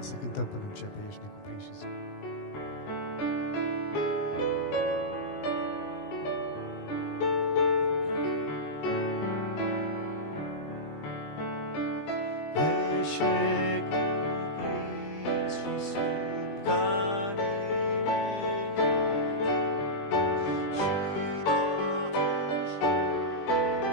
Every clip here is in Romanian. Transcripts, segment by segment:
Să cântăm până începe, ești necuprins și zi.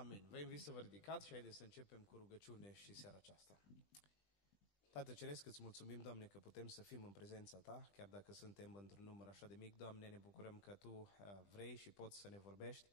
Amin. Vă invit să vă ridicați și haideți să începem cu rugăciune și seara aceasta. Tată Ceresc, îți mulțumim, Doamne, că putem să fim în prezența Ta, chiar dacă suntem într-un număr așa de mic. Doamne, ne bucurăm că Tu vrei și poți să ne vorbești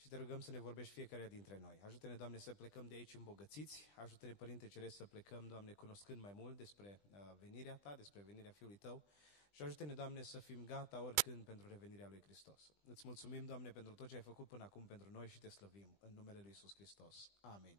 și te rugăm să ne vorbești fiecare dintre noi. Ajută-ne, Doamne, să plecăm de aici îmbogățiți. Ajută-ne, Părinte Ceresc, să plecăm, Doamne, cunoscând mai mult despre venirea Ta, despre venirea Fiului Tău. Și ajută-ne, Doamne, să fim gata oricând pentru revenirea lui Hristos. Îți mulțumim, Doamne, pentru tot ce ai făcut până acum pentru noi și te slăvim în numele lui Iisus Hristos. Amin.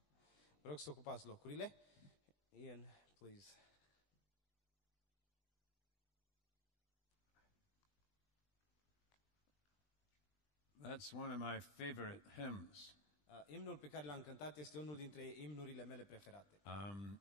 Vă rog să ocupați locurile. Ian, please. That's one of my favorite hymns. Imnul pe care l-am cântat este unul dintre imnurile mele preferate.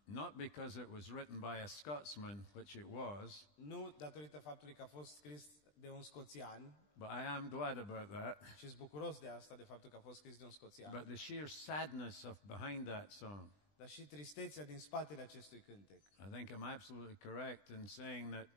Not because it was written by a Scotsman, which it was. Nu datorită faptului că a fost scris de un scoțian. But I am glad about that. Și sunt bucuros de asta, de faptul că a fost scris de un scoțian. But the sheer sadness of behind that song. Dar și tristețea din spatele acestui cântec. I think I'm absolutely correct in saying that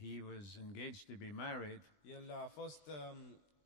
he was engaged to be married. El a fost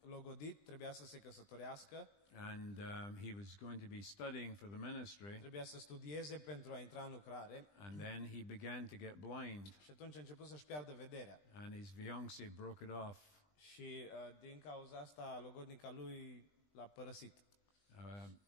logodit, trebuia să se căsătorească, and he was going to be studying for the ministry, trebuia să studieze pentru a intra în lucrare and then he began to get blind, și atunci a început să-și piardă vederea. and his fiancée broke it off Și din cauza asta logodnica lui l-a părăsit,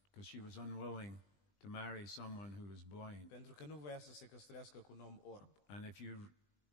because she was unwilling to marry someone who was blind. pentru că nu voia să se căsătorească cu un om orb. And if you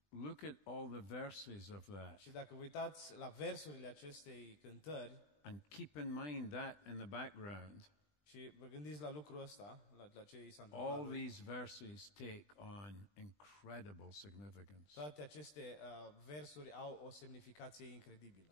look at all the verses of that, Și dacă vă uitați la versurile acestei cântări and keep in mind that in the background, și vă gândiți la lucrul ăsta, la ce i s-a all întâmplat lui, these verses take on incredible significance. toate aceste versuri au o semnificație incredibilă.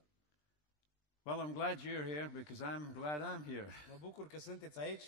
Well, I'm glad you're here because I'm glad I'm here. Mă bucur că sunteți aici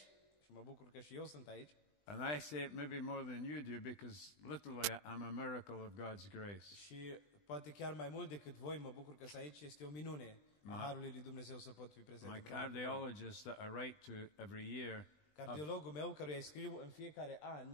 și mă bucur că și eu sunt aici. And I say it maybe more than you do because literally I'm a miracle of God's grace. Și poate chiar mai mult decât voi, mă bucur că aici este o minune a Harului lui Dumnezeu să pot fi prezent. My cardiologist that I write to every year Cardiologul meu, căruia îi scriu în fiecare an,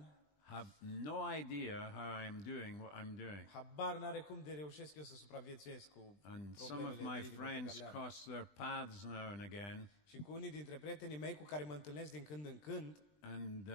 have no idea how I'm doing what I'm doing. habar n-are cum de reușesc eu să supraviețuiesc cu And some of my friends cross their paths now and again. Și cu unii dintre prietenii mei cu care mă întâlnesc din când în când, And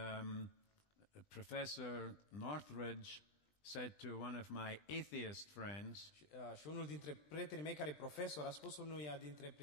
Professor Northridge said to one of my atheist friends, și unul dintre prietenii mei care e profesor a spus unuia dintre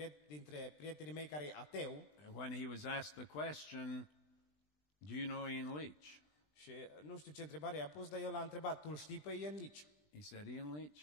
prietenii mei care e ateu, when he was asked the question, do you know Ian Leitch? și nu știu ce întrebare i-a pus, dar el a întrebat, tu îl știi pe Ian Leitch? He said, Ian Leitch,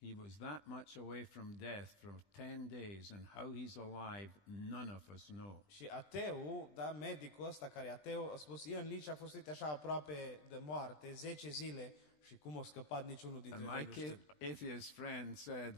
he was that much away from death for 10 days, and how he's alive, none of us know. Și ateu, da, medicul ăsta care e ateu, a spus, Ian Leitch a fost uite așa aproape de moarte, 10 zile, și cum a scăpat niciunul dintre And noi my nu știu. atheist friend said,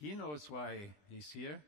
he knows why he's here.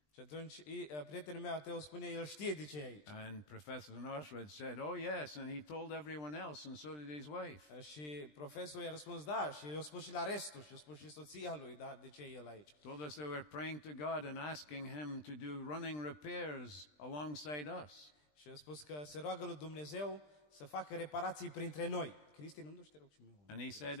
Și atunci prietenul meu ateu spune, el știe de ce e aici. And Professor Northridge said, oh yes, and he told everyone else, and so did his wife. Și profesorul i-a răspuns, da, și i-a spus și la restul, și i-a spus și soția lui, da, de ce e el aici. Told us they were praying to God and asking him to do running repairs alongside us. Și a spus că se roagă lui Dumnezeu să facă reparații printre noi. Cristi, nu te rog și mie. And he said,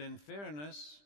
in fairness,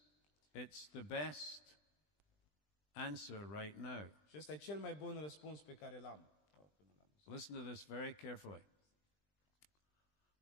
it's the best answer right now. Și ăsta e cel mai bun răspuns pe care l-am. Listen to this very carefully.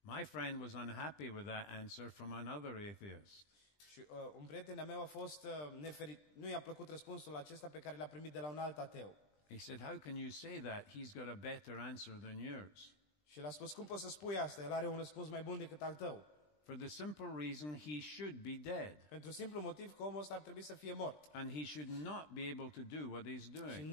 My friend was unhappy with that answer from another atheist. Și un prieten al meu a fost neferit, nu i-a plăcut răspunsul acesta pe care l-a primit de la un alt ateu. He said, how can you say that? He's got a better answer than yours. Și l-a spus, cum poți să spui asta? El are un răspuns mai bun decât al tău. For the simple reason he should be dead. Pentru simplu motiv că omul ăsta ar trebui să fie mort. And he should not be able to do what he's Și doing.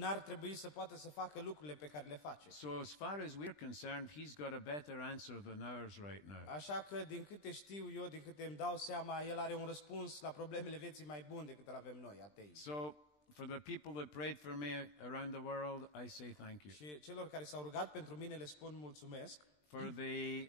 n-ar trebui să poată să facă lucrurile pe care le face. So as far as we're concerned, he's got a better answer than ours right now. Așa că, din câte știu eu, din câte îmi dau seama, el are un răspuns la problemele vieții mai bun decât îl avem noi, atei. So for the people that prayed for me around the world, I say thank you. Și celor care s-au rugat pentru mine le spun mulțumesc. For the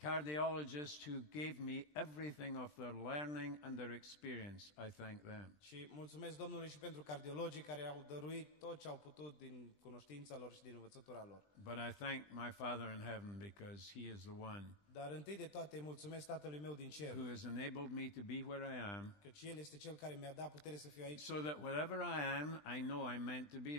cardiologists who gave me everything of their learning and their experience, I thank them. Și mulțumesc Domnului și pentru cardiologii care au dăruit tot ce au putut din cunoștința lor și din învățătura lor. But I thank my Father in heaven because He is the one Dar întâi de toate îi mulțumesc Tatălui meu din cer, who has enabled me to be where I am, căci El este Cel care mi-a dat putere să fiu aici. so that wherever I am, I know I'm meant to be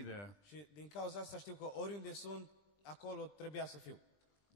there. Și din cauza asta știu că oriunde sunt, acolo trebuia să fiu.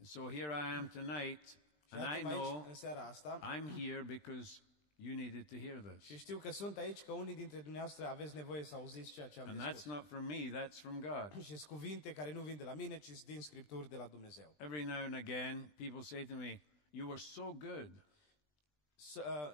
So here I am tonight, Și and I iată-mă aici know în seara asta I'm here because you needed to hear this. și știu că sunt aici că unii dintre dumneavoastră aveți nevoie să auziți ceea ce am And de that's spus. not from me, that's from God. Și sunt cuvinte care nu vin de la mine, ci din Scripturi de la Dumnezeu. Every now and again, people say to me, you were so good.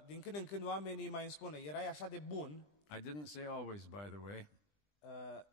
Din când în când oamenii mai îmi spun, erai așa de bun, I didn't say always, by the way.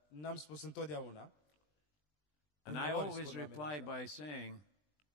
n-am spus întotdeauna. And I Uneori always spun oamenii reply așa. by saying,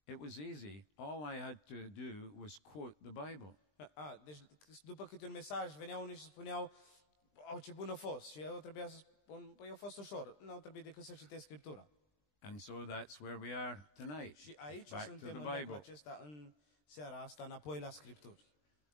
it was easy. All I had to do was quote the Bible. Deci după câte un mesaj veneau unii și spuneau, au ce bun a fost. Și eu trebuia să spun, păi a fost ușor, n-au trebuit decât să citesc Scriptura. And so that's where we are tonight, Și aici back to suntem the în locul Bible. acesta, în seara asta, înapoi la Scripturi.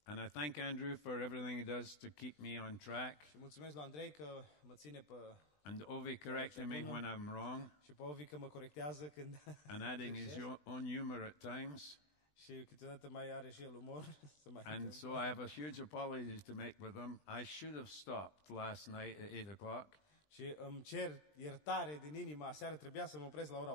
And I thank Andrew for everything he does to keep me on track, Și mulțumesc lui Andrei că mă ține pe... and Ovi correcting me when I'm wrong, și pe Ovi că mă corectează când... and adding his own humor at times. și câteodată mai are și el umor. Să mai And so I have a huge apology to make with him. I should have stopped last night at 8 o'clock. Și îmi cer iertare din inimă, aseară trebuia să mă opresc la ora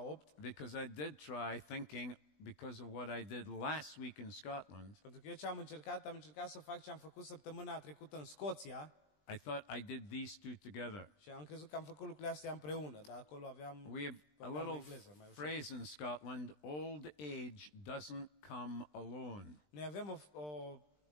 8, because I did try thinking, because of what I did last week in Scotland, pentru că eu ce am încercat să fac ce am făcut săptămâna trecută în Scoția I thought I did these two together. și am crezut că am făcut lucrurile astea împreună, dar acolo aveam We have a vorbeam little engleză, mai ușor. phrase in Scotland, old age doesn't come alone. Noi avem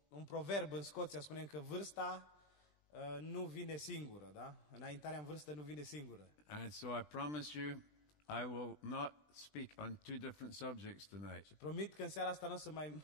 un proverb în Scoția, spunem că vârsta nu vine singură, da? Înaintarea în vârstă nu vine singură. And so I promise you, I will not speak on two different subjects tonight. Și promit că în seara asta nu o să mai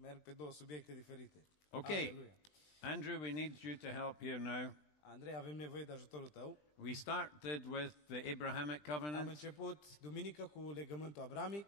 merg pe două subiecte diferite. Okay, Aleluia. Andrew, we need you to help here now. Andrei, avem nevoie de ajutorul tău. We started with the Abrahamic Am covenant. început duminică cu legământul abramic.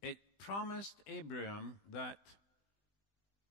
It promised Abraham that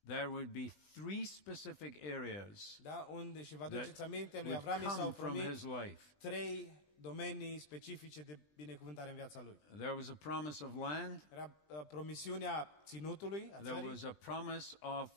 there would be three specific areas Da, unde și vă that aduceți aminte, lui would Avram i s-au come from promis his life. 3 domenii specifice de binecuvântare în viața lui. There was a promise of land. Era promisiunea ținutului, a There țării, was a promise of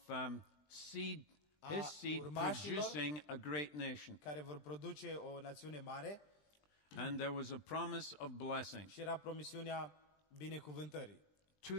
seed, a his seed urmașilor producing a great nation. care vor produce o națiune mare, And there was a promise of blessing. și era promisiunea binecuvântării. To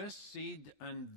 this seed and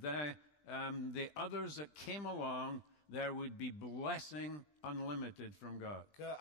the others that came along, there would be blessing unlimited from God. Că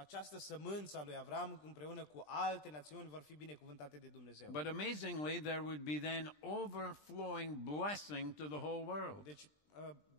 această sămânță a lui Avram împreună cu alte națiuni vor fi binecuvântate de Dumnezeu. But amazingly, there would be then overflowing blessing to the whole world. Deci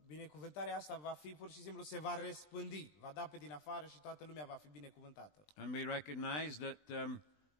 binecuvântarea asta va fi pur și simplu, se va răspândi, va da pe din afară și toată lumea va fi binecuvântată. And we recognize that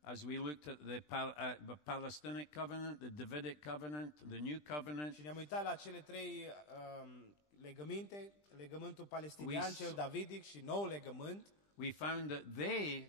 as we looked at the Palestinic covenant, the Davidic covenant, the new covenant, Și ne-am uitat la cele 3 legăminte, legământul palestinian, cel davidic și nou legământ. we found that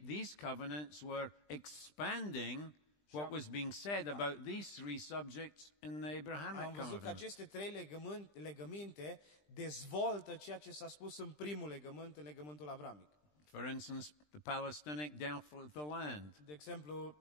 these covenants were expanding what was being said about these three subjects in the Am Abrahamic văzut că covenant. aceste 3 legăminte dezvoltă ceea ce s-a spus în primul legământ, în legământul abramic. For instance, the Palestinic dealt with the land, De exemplu,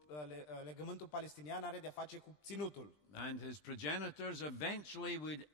legământul palestinian are de-a face cu ținutul. and his progenitors eventually would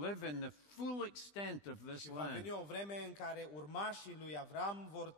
live in the full extent of this Și va veni land. o vreme în care urmașii lui Avram vor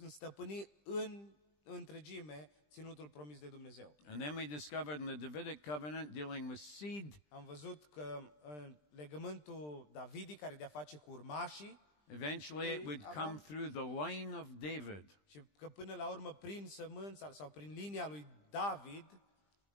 înstăpâni în întregime ținutul promis de Dumnezeu. And then we discovered in the Davidic covenant dealing with seed, Am văzut că în legământul davidic are de-a face cu urmașii eventually it would come through the line of David. și că până la urmă prin sămânța sau prin linia lui David,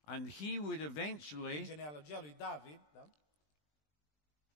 And he would prin eventually, genealogia lui David, da,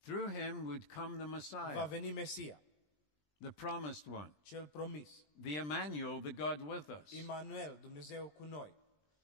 through him would come the va Messiah, veni Mesia, the promised one, cel promis. the Emmanuel, the God with us, Immanuel, Dumnezeu cu noi.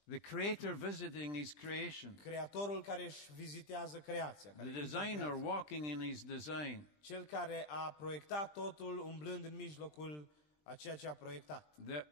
the Creator visiting his creation, Creatorul care își vizitează creația. the Care designer walking in his design, cel care a proiectat totul umblând în mijlocul a ceea ce a proiectat. the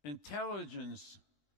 intelligence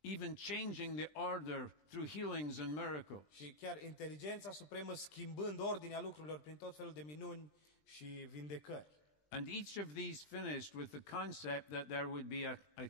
even changing the order through healings and miracles. Și chiar inteligența supremă schimbând ordinea lucrurilor prin tot felul de minuni și vindecări. And each of these finished with the concept that there would be a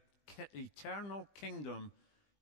eternal kingdom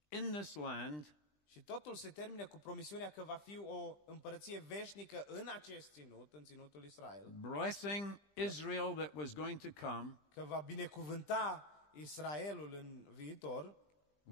in this land, Și totul se termină cu promisiunea că va fi o împărăție veșnică în acest ținut, în ținutul Israel, blessing Israel that was going to come, că va binecuvânta Israelul în viitor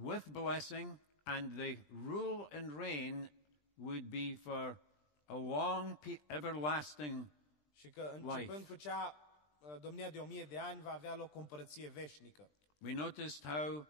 with blessing, and the rule and reign would be for a long, everlasting. și că începând cu cea domnia de 1000 de ani va avea loc o împărăție veșnică. We noticed how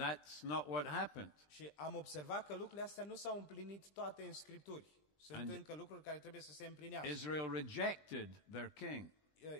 that's not what happened. Și am observat că lucrurile astea nu s-au împlinit toate în Scripturi. Sunt And încă lucruri care trebuie să se împlinească. Israel rejected their king.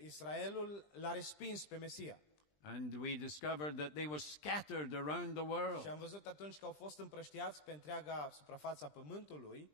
Israelul l-a respins pe Mesia. And we discovered that they were scattered around the Și world. am văzut atunci că au fost împrăștiați pe întreaga suprafața pământului.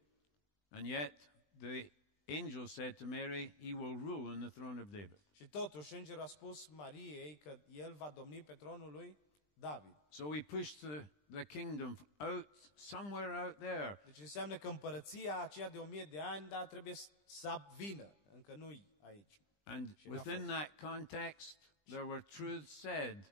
And yet the angel said to Mary, he will rule in the throne of David. Și totuși îngerul a spus Mariei că el va domni pe tronul lui David. So we pushed the kingdom out, somewhere out there. Deci înseamnă că împărăția aceea de 1000 de ani, dar trebuie să vină. Încă nu-i aici. And within that context, there were truths said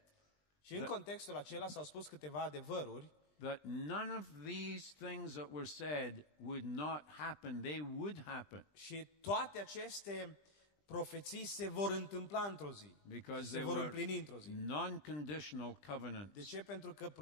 Și în contextul acela s-au spus câteva adevăruri that none of these things that were said would not happen. They would happen. și toate aceste profeții se vor întâmpla într-o zi. Because Se they vor were împlini într-o zi. non-conditional De covenants. ce? Pentru că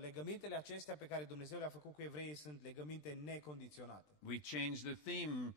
legămintele acestea pe care Dumnezeu le-a făcut cu evreii sunt legăminte necondiționate. We changed the theme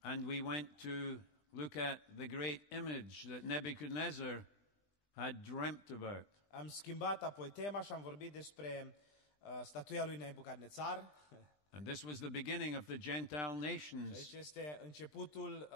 and we went to look at the great image that Nebuchadnezzar had dreamt about. Am schimbat apoi tema și am vorbit despre statuia lui Nebucadnețar. And this was the beginning of the Gentile nations Aici este începutul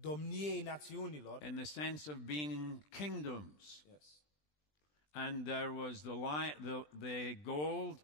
domniei națiunilor. in the sense of being kingdoms. Yes. And there was the gold,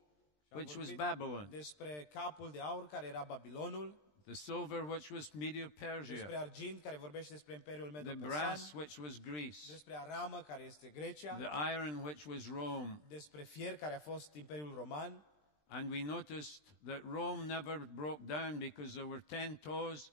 which was Babylon, Despre capul de aur care era Babilonul, the silver, which was despre Medo-Persia, argint care vorbește despre Imperiul the Medo-Persan, brass, which was Greece, despre aramă care este Grecia, the iron, which was Rome. despre fier care a fost Imperiul Roman. And we noticed that Rome never broke down because there were 10 toes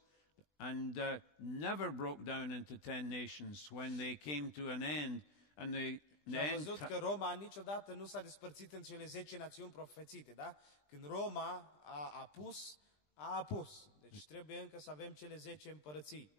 and never broke down into 10 nations when they came to an end. And the Și am end văzut că Roma niciodată nu s-a despărțit în cele 10 națiuni profețite, da? Când Roma a apus. Deci trebuie încă să avem cele 10 împărății.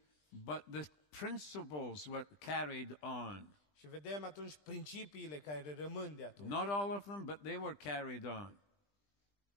but the principles were carried on. Și vedem atunci principiile care rămân de atunci. Not all of them, but they were carried on.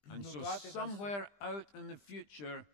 And Nu so toate, dar somewhere out in the future,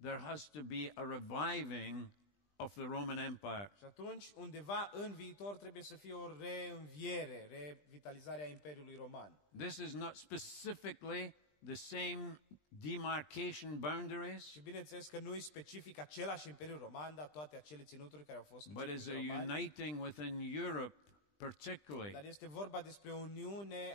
there has to be a reviving of the Roman Empire. Și atunci, undeva în viitor trebuie să fie o reînviere, revitalizare a Imperiului Roman. This is not specifically the same demarcation boundaries, Și bineînțeles că nu e specific același Imperiu Roman, dar toate acele ținuturi care au fost but is a romani. uniting within Europe particularly. Dar este vorba despre o uniune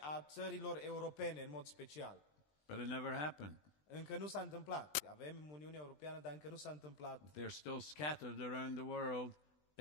a țărilor europene în mod special. But it never happened. Încă nu s-a întâmplat. Avem Uniunea Europeană, dar încă nu s-a întâmplat. They're still scattered around the world.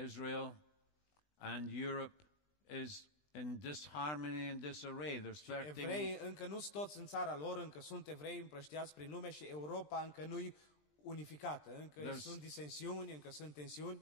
Israel and Europe is in disharmony and disarray. There's 13 Evreii încă nu sunt toți în țara lor, încă sunt evrei împrăștiați prin lume și Europa încă nu-i unificată. Încă sunt disensiuni, încă sunt tensiuni.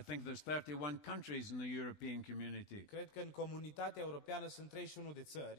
I think there's 31 countries in the European community. Cred că în comunitatea europeană sunt 31 de țări,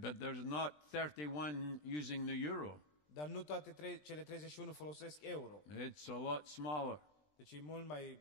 But there's not 31 using the euro. dar nu toate cele 31 folosesc euro. It's a lot smaller. Deci e mult mai...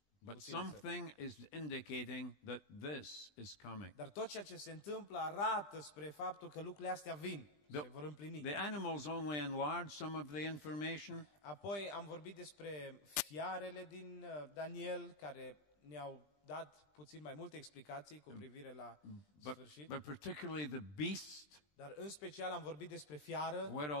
But puține țări. something is indicating that this is coming. Dar tot ceea ce se întâmplă arată spre faptul că lucrurile astea vin, se vor împlini. The animals only enlarge some of the information, Apoi am vorbit despre fiarele din Daniel, care ne-au dat puțin mai multe explicații cu privire la sfârșit. but particularly the beast, Dar în special am vorbit despre fiară, where a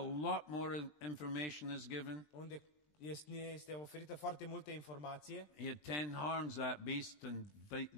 lot more information is given. unde este oferită foarte multă informație. He had 10 horns, that beast, and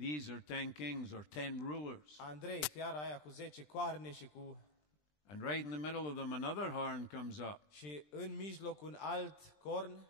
these are 10 kings or 10 rulers. Andrei, fiara aia cu 10 coarne și cu... And right in the middle of them, another horn comes up, Și în mijloc un alt corn.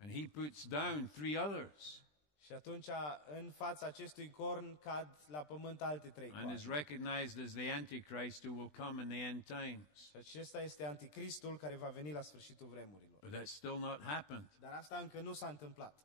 and he puts down 3 others, Și atunci în fața acestui corn cad la pământ alte 3 and coarne. is recognized as the Antichrist who will come in the end times. Și acesta este anticristul care va veni la sfârșitul vremurilor. But that's still not happened. Dar asta încă nu s-a întâmplat.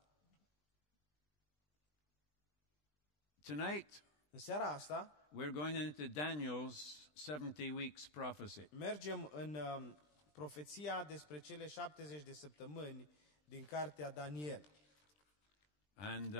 Tonight, În seara asta we're going into Daniel's 70 weeks prophecy. mergem în profeția despre cele 70 de săptămâni din cartea Daniel. And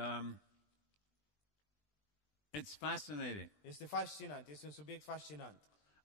it's fascinating. Este fascinant, este un subiect fascinant.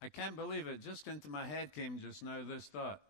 I can't believe it. Just into my head came just now this thought.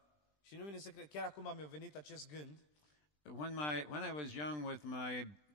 Și nu vine să cred, chiar acum mi-a venit acest gând. When I was young with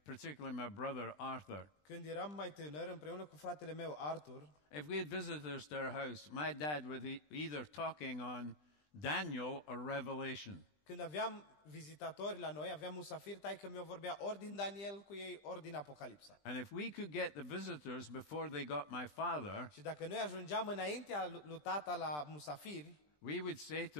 particularly my brother Arthur, Când eram mai tânăr, împreună cu fratele meu Arthur, if we had visitors to our house, my dad would either talking on Daniel or Revelation. când aveam vizitatori la noi, aveam musafiri, taică mi-o vorbea ori din Daniel cu ei, ori din Apocalipsa. And if we could get the visitors before they got my father, Și dacă noi ajungeam înaintea lui tata la musafiri, we would say to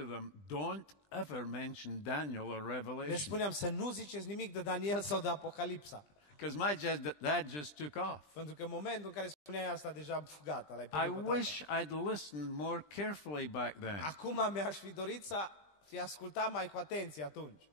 them, don't ever mention Daniel or le Revelation. spuneam să nu ziceți nimic de Daniel sau de Apocalipsa. Because my dad just took off. Pentru că în momentul în care spuneai asta, deja gata, l-ai I pierdut pe tata. wish I'd listened more carefully back then. Acum mi-aș fi dorit să fi ascultat mai cu atenție atunci.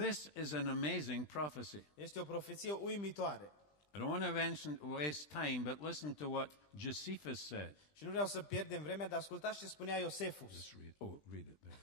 This is an amazing prophecy. Este o profeție uimitoare. I don't want to waste time, but listen to what Josephus said. Și nu vreau să pierdem vremea, dar ascultați ce spunea Iosefus. Just read. Oh, read it there.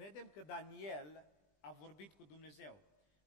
Credem că Daniel a vorbit cu Dumnezeu,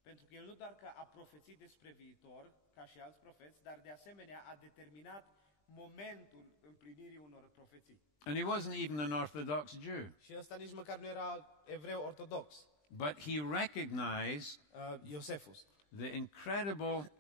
pentru că el nu doar că a profețit despre viitor, ca și alți profeți, dar de asemenea a determinat momentul împlinirii unor profeții. And he wasn't even an Orthodox Jew. Și ăsta nici măcar nu era evreu ortodox, But he recognized Iosefus. the incredible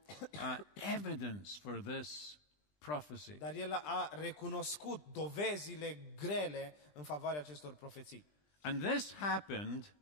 evidence for this prophecy. Dar el a recunoscut dovezile grele în favoarea acestor profeții. And this happened,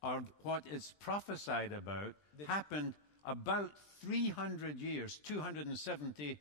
or what is prophesied about, happened about 300 years, 270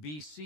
BC,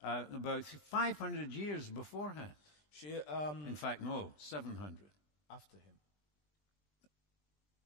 about 500 years beforehand. Și In fact, no, 700. after him,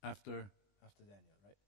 After, after Daniel, right?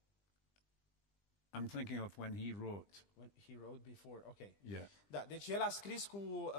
I'm thinking of when he wrote. When he wrote before, okay. Yeah. Da, deci el a scris cu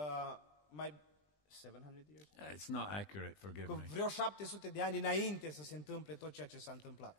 mai 700 years? It's not accurate, forgive Cu me. vreo 700 de ani înainte să se întâmple tot ceea ce s-a întâmplat.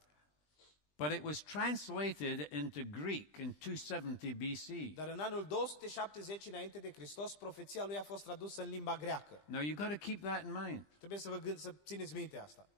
But it was translated into Greek in 270 BC. Dar în anul 270 înainte de Hristos, profeția lui a fost tradusă în limba greacă. Now you've got to keep that in mind, Trebuie să țineți minte asta.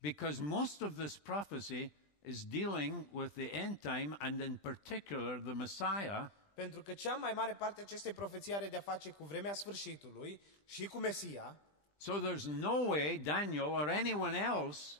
because most of this prophecy is dealing with the end time, and in particular the Messiah. Pentru că cea mai mare parte a acestei profeții are de-a face cu vremea sfârșitului și cu Mesia. So there's no way Daniel or anyone else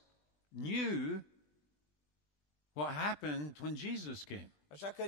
knew what happened when Jesus came. Așa că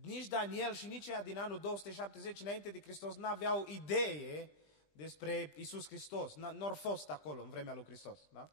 nici Daniel și nici ea din anul 270 înainte de Hristos n-aveau idee despre Isus Hristos. N-au fost acolo în vremea lui Hristos. Da?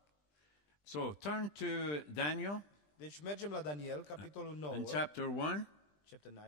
So turn to Daniel Deci mergem la Daniel, capitolul 9, in chapter 1. chapter 9,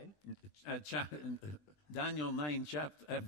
Daniel 9, chapter.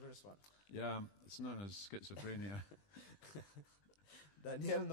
verse 1. Yeah, it's known as schizophrenia. Daniel,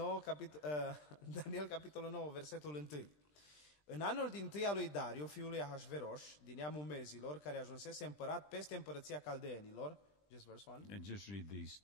capitolul 9, versetul 1. În anul din tâi al lui Dariu, fiul lui Ahasveros, din neamul Mezilor, care ajunsese împărat peste împărăția Caldeenilor, just verse 1. And just read these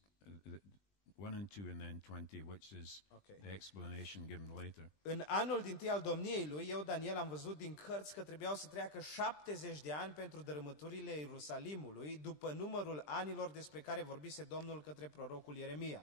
1 and 2 and then 20, which is Okay. the explanation given later. În anul din tâi al domniei lui, eu, Daniel, am văzut din cărți că trebuiau să treacă 70 de ani pentru dărâmăturile Ierusalimului, după numărul anilor despre care vorbise Domnul către prorocul Ieremia.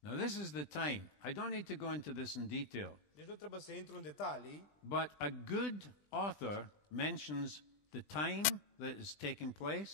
Now this is the time. I don't need to go into this in detail, Deci nu trebuie să intru în detalii, but a good author mentions the time that is taking place,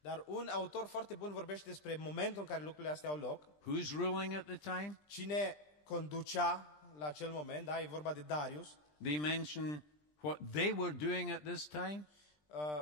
dar un autor foarte bun vorbește despre momentul în care lucrurile astea au loc, who's ruling at the time. cine conducea la acel moment, da, e vorba de Darius, They mention what they were doing at this time.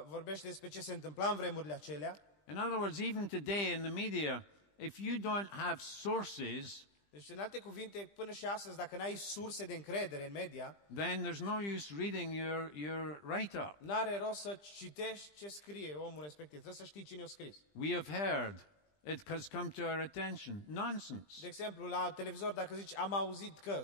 vorbește despre ce se întâmpla în vremurile acelea. In other words, even today in the media, if you don't have sources, Deci, în alte cuvinte, până și astăzi, dacă n-ai surse de încredere în media, then there's no use reading your write-up. n-are rost să citești ce scrie omul respectiv. Trebuie să știi cine o scris. We have heard, it has come to our attention. Nonsense. De exemplu, la televizor, dacă zici, am auzit că,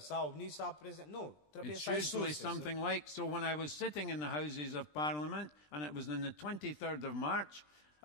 sau ni s-a prezent, nu, trebuie It's să ai usually surse. something like, so when I was sitting in the Houses of Parliament, and it was on the 23rd of March,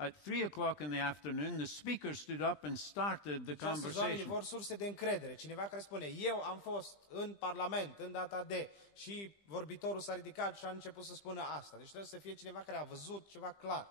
at 3 o'clock in the afternoon, the speaker stood up and started the Și astăzi oamenii conversation. vor surse de încredere. Cineva care spune, eu am fost în Parlament în data de, și vorbitorul s-a ridicat și a început să spună asta. Deci trebuie să fie cineva care a văzut ceva clar.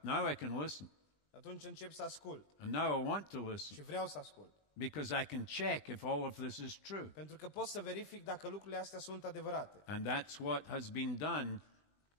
Now I can listen. Atunci încep să ascult. And now I want to listen, Și vreau să ascult. because I can check if all of this is true. Pentru că pot să verific dacă lucrurile astea sunt adevărate. And that's what has been done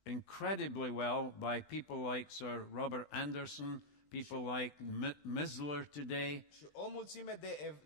incredibly well by people like Sir Robert Anderson, people like Misler today. Și o mulțime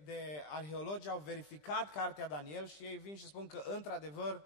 de arheologi au verificat cartea Daniel și ei vin și spun că, într-adevăr,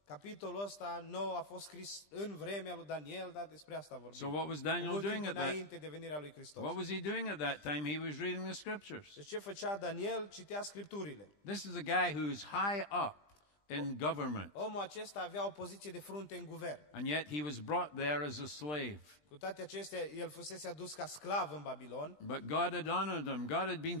capitolul ăsta nou a fost scris în vremea lui Daniel, dar despre asta vorbim. So what was Daniel Mult timp doing at that? înainte de venirea lui Hristos. What was he doing at that time? He was reading the scriptures. Deci ce făcea Daniel? Citea Scripturile. This is a guy who's high up in government, Omul acesta avea o poziție de frunte în guvern. and yet he was brought there as a slave. Cu toate acestea, el fusese adus ca sclav în Babilon, But God had honored him. God had been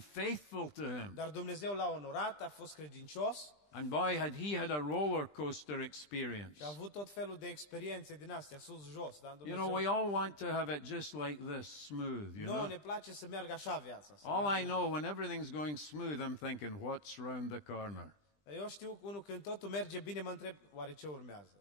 faithful to him. dar Dumnezeu l-a onorat, a fost credincios And boy, he had a roller coaster experience. și a avut tot felul de experiențe din astea, sus-jos. Da? You know, we all want to have it just like this, smooth, you Nouă know. ne place să meargă așa viața. All I know, when everything's going smooth, I'm thinking, what's round the corner? Eu știu că unul, când totul merge bine, mă întreb, oare ce urmează?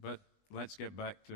But let's get back to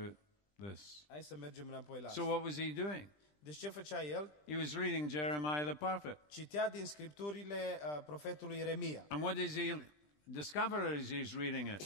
this. Hai să mergem înapoi la So asta. what was he doing? Deci ce făcea el? He was reading Jeremiah the prophet. Citea din scripturile profetului Ieremia. And what does he discover as he's reading it?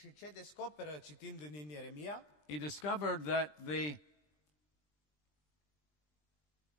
Și ce descoperă citind în Ieremia? He discovered that the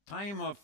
time of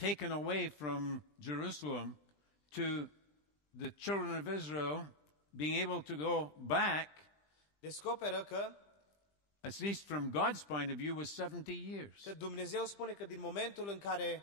taken away from Jerusalem to the children of Israel being able to go back, Descoperă că at least from God's point of view, was 70 years. Dumnezeu spune că din momentul în care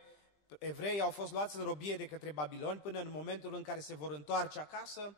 evreii au fost luați în robie de către Babiloni până în momentul în care se vor întoarce acasă,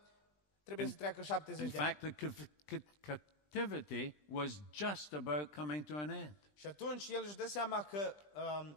trebuie să treacă 70 In de ani. fact, the captivity was just about coming to an end. Și atunci el își dă seama că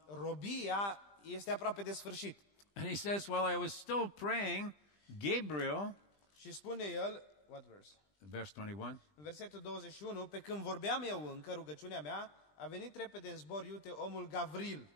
robia este aproape de sfârșit. And he says, while I was still praying, Gabriel, Și spune el, what verse? verse 21, În versetul 21, pe când vorbeam eu încă rugăciunea mea, a venit repede în zbor, iute, omul Gavril.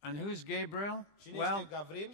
and who's Gabriel? Cine Well, este Gavril?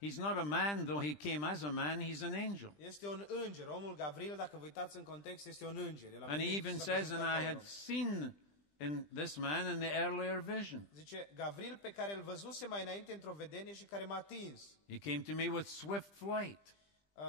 he's not a man, though he came as a man, he's an angel. Este un înger. Omul Gavril, dacă vă uitați în context, este un înger. El a And he venit even să says, prezinte and I ca had om. seen in this man in the earlier vision. Zice, Gavril pe care îl văzuse mai înainte într-o vedenie și care m-a atins. He came to me with swift flight.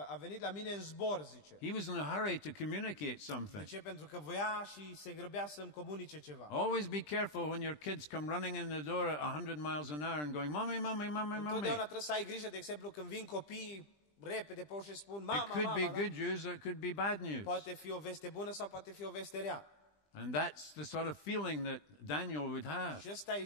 A venit la mine în zbor, zice. He was in a hurry to communicate something. De ce? Pentru că voia și se grăbea să-mi comunice ceva. Always be careful when your kids come running in the door at 100 miles an hour and going, Mommy, Mommy, Mommy, Mommy. Întotdeauna trebuie să ai grijă, de exemplu, când vin copiii repede pe ușă și spun, It mama, could be mama, good news or it could be bad news. poate fi o veste bună sau poate fi o veste rea. And that's the sort of feeling that Daniel would have. Și ăsta e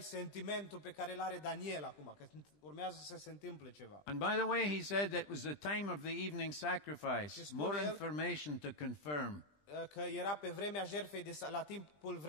sentimentul pe care îl are Daniel acum, că urmează să se întâmple ceva. And by the way, he said that it was the time of the evening sacrifice. More information to confirm. Că era pe vremea jertfei la timpul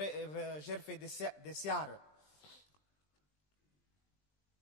jertfei de seară.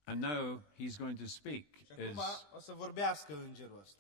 And now he's going to speak. Și acum o să vorbească îngerul ăsta.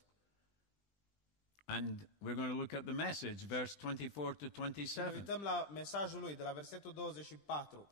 And we're going to look at the message, verse 24 to Ne 27. uităm la mesajul lui de la versetul 24.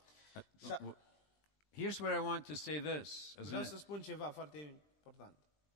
Here's where I want to say this. Vreau să spun ceva foarte important.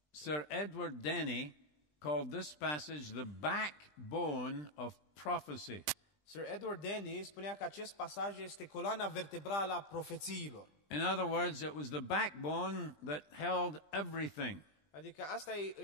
Sir Edward Denny called this passage the backbone of prophecy. Sir Edward Denny spunea că acest pasaj este coloana vertebrală a profețiilor. In other words, it was the backbone that held everything. Adică asta e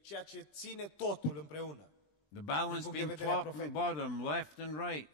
ceea ce ține totul împreună. The balance being top and bottom, left and right.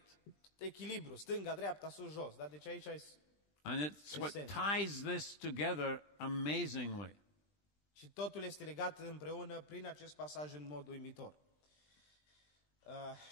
Echilibru, stânga, dreapta, sus, jos. Da? Deci aici ai... And it's what ties this together amazingly. Și totul este legat împreună prin acest pasaj în mod uimitor.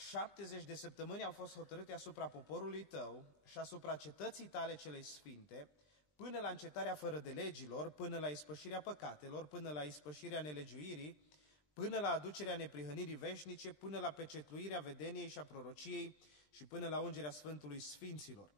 70 de săptămâni au fost hotărâte asupra poporului tău și asupra cetății tale celei sfinte, până la încetarea fără de legilor, până la ispășirea păcatelor, până la ispășirea nelegiuirii, până la aducerea neprihănirii veșnice, până la pecetluirea vedeniei și a prorociei și până la ungerea Sfântului Sfinților.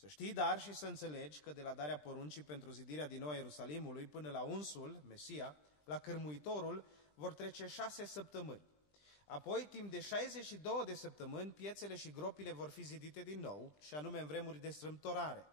Să știi, dar, și să înțelegi că de la darea poruncii pentru zidirea din nou a Ierusalimului până la unsul, Mesia, la cârmuitorul, vor trece 6 săptămâni. Apoi, timp de 62 de săptămâni, piețele și gropile vor fi zidite din nou, și anume în vremuri de strâmtorare.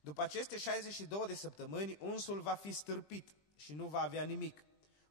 După aceste 62 de săptămâni, unsul va fi stârpit și nu va avea nimic.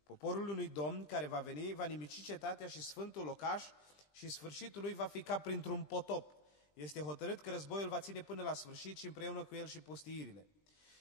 Poporul unui domn care va veni va nimici cetatea și sfântul locaș și sfârșitul lui va fi ca printr-un potop. Este hotărât că războiul va ține până la sfârșit și împreună cu el și pustiirile.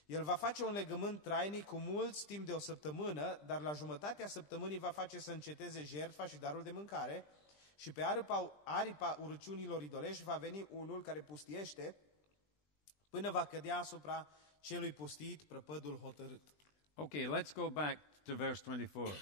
El va face un legământ trainic cu mulți timp de o săptămână, dar la jumătatea săptămânii va face să înceteze jertfa și darul de mâncare și pe aripa urăciunilor idolești va veni unul care pustiește până va cădea asupra celui pustit prăpădul hotărât. Okay, let's go back to verse 24.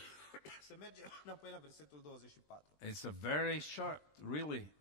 Să mergem înapoi la versetul 24. It's a very short, really.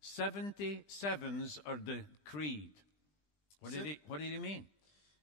77s are the creed. What did he mean?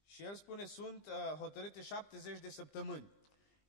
Și el spune, sunt hotărâte 70 de săptămâni.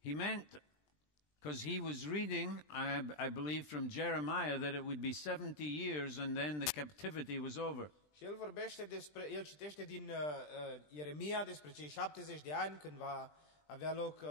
He meant, because he was reading, I believe, from Jeremiah, that it would be 70 years and then the captivity was over. Și el vorbește el citește din Ieremia despre cei 70 de ani când va avea loc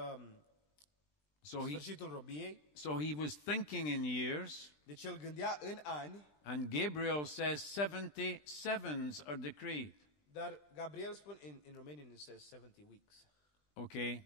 sfârșitul robiei. So he was thinking in years. Deci el gândea în ani. And Gabriel says 77s are decreed. Dar Gabriel spune, in Romanian it says 70 weeks. Okay.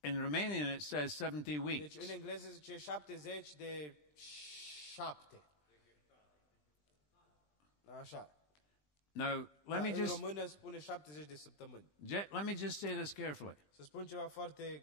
In Romanian it says 70 weeks. Deci în engleză zice 70 de 7. Așa. Now, let me În just română spune 70 de săptămâni. let me just say this carefully. Să spun ceva foarte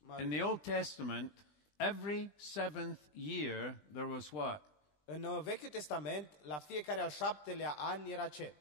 mare. In the Old Testament, every seventh year there was what? În Vechiul Testament, la fiecare al 7-lea an era ce?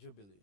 Jubilee.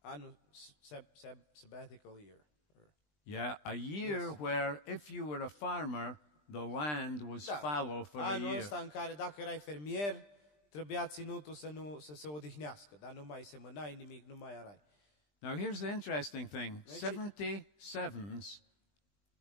Anul sabbatical year. Yeah, a year where if you were a farmer, the land was Da. fallow for a Anul year. ăsta în care dacă erai fermier, trebuia ținutul să se odihnească, dar nu mai semănai nimic, nu mai arai. Now here's the interesting thing. 77s,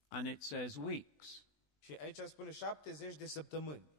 and it says weeks. Și aici spune 70 de săptămâni.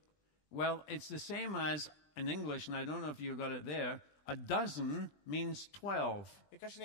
Well, it's the same as in English, and I don't know if you got it there. A dozen means 12. E ca și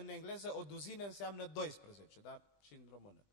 în engleză o duzină înseamnă 12, dar și în română.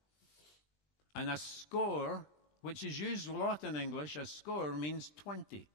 And a score, which is used a lot in English, a score means 20.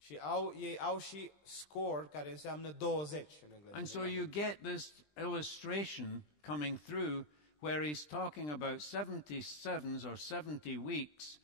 Și ei au și score, care înseamnă 20 în engleză. And so you get this illustration coming through where he's talking about 77s or 70 weeks,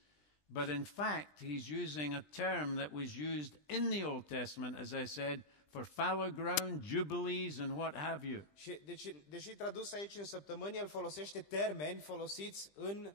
but in fact he's using a term that was used in the Old Testament, as I said, for fallow ground, jubilees, and what have you. Și deși tradus aici în săptămâni, el folosește termeni folosiți în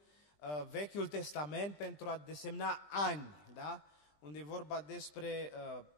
Vechiul Testament pentru a desemna ani, da? Unde e vorba despre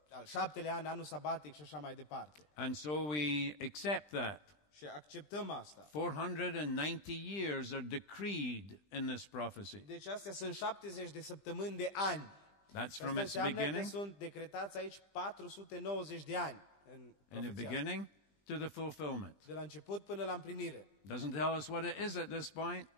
al 7-lea an, anul sabatic și așa mai departe. And so we accept that. Și acceptăm asta. 490 years are decreed in this prophecy. Deci astea sunt 70 de săptămâni de ani. That's Asta from its înseamnă că beginning, sunt decretați aici 490 de ani în in the profeția. beginning to the fulfillment. De la început până la împlinire. Doesn't tell us what it is at this point.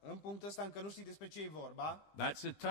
În punctul ăsta încă nu știi despre ce e vorba. That's a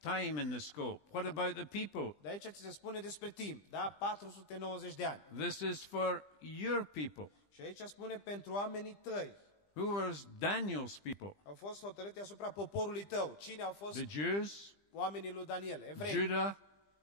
time in the scope. What about the people? De aici ți se spune despre timp, da? 490 de ani. This is for your people. Și aici spune pentru oamenii tăi. Who was Daniel's people? Au fost hotărâte asupra poporului tău. Cine au fost The Jews, oamenii lui Daniel? Evrei, Judah,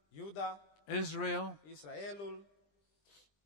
Iuda, Israel. Israelul.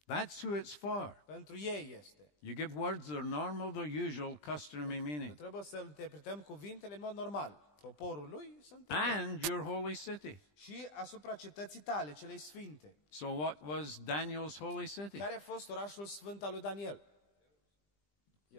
That's who it's for. Pentru ei este. You give words their normal, their usual, customary meaning. Trebuie să interpretăm cuvintele în mod normal. Poporul lui sunt And your holy city. și asupra cetății tale, celei sfinte. So what was Daniel's holy city? Care a fost orașul sfânt al lui Daniel?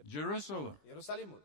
Jerusalem. Ierusalimul.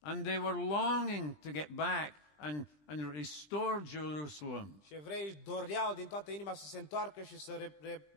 And they were longing to get back and restore Jerusalem. Și evreii doreau din toată inima să se întoarcă și să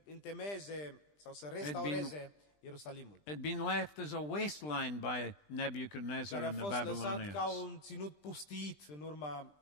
întemeieze sau să restaureze Ierusalimul. It had been left as a wasteland by Nebuchadnezzar Care a and the fost lăsat ca Babylonians. un ținut pustit în urma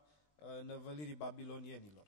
năvălirii babilonienilor.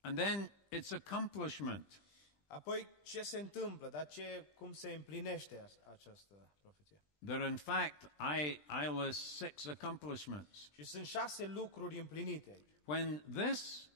And then its accomplishment. Apoi ce se întâmplă, dar cum se împlinește această profeție? There, in fact, I list 6 accomplishments. Și sunt 6 lucruri împlinite aici. When this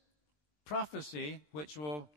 prophecy, which will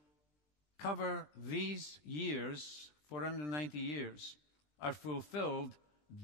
cover these years, 490 years, are fulfilled,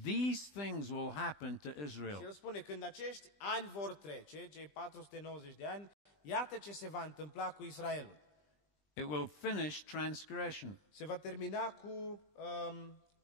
these things will happen to Și Israel. el spune, când acești ani vor trece, cei 490 de ani, iată ce se va întâmpla cu Israelul. It will finish transgression. Se va termina cu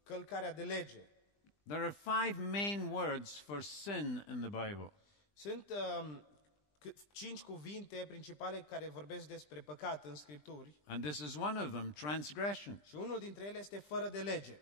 călcarea de lege. There are 5 main words for sin in the Bible. Sunt 5 cuvinte principale care vorbesc despre păcat în Scripturi And this is one of them, transgression. și unul dintre ele este fără de lege.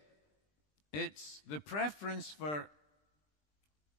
It's the preference for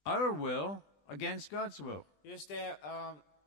our will against God's will. Este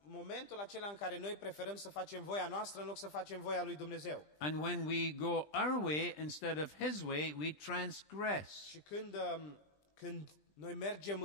momentul acela în care noi preferăm să facem voia noastră în loc să facem voia lui Dumnezeu. And when we go our way instead of His way, we transgress. Și când noi mergem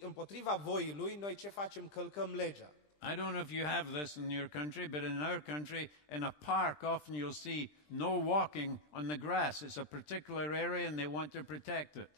împotriva voii lui, noi ce facem? Călcăm legea. I don't know if you have this in your country, but in our country, in a park, often you'll see no walking on the grass. It's a particular area and they want to protect it.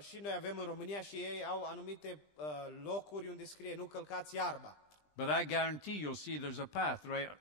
Și noi avem în România și ei au anumite locuri unde scrie nu călcați iarba. But I guarantee you'll see there's a path right.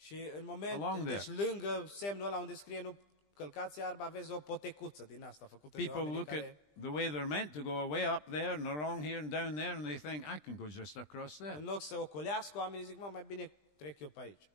Și în moment, Along deci lângă semnul ăla unde scrie nu călcați iarba, aveți o potecuță din asta făcută de People oameni look care, at the way they're meant to go, way up there and along here and down there, and they think, I can go just across there. în loc să ocolească, oamenii zic, mai bine trec eu pe aici.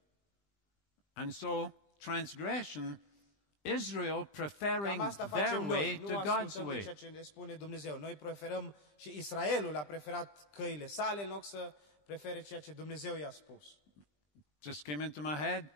And so, transgression, Israel Cam preferring asta their facem way noi, to nu God's ascultăm de way. ceea ce ne spune Dumnezeu. Noi preferăm și Israelul a preferat căile sale în loc să prefere ceea ce Dumnezeu i-a spus. just came into my head.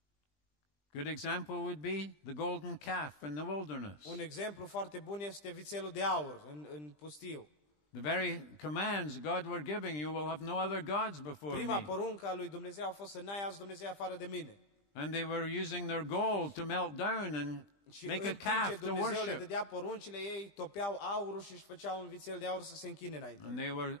Good example would be the golden calf in the wilderness. Un exemplu foarte bun este vițelul de aur în pustiu. The very commands God were giving, you will have no other gods before Prima me. poruncă a lui Dumnezeu a fost să n-ai alți Dumnezei afară de mine. And they were using their gold to melt down and Și make în a timp ce calf to Dumnezeu le worship. dădea poruncile, ei topeau aurul și își făceau un vițel de aur să se închine înainte. And they were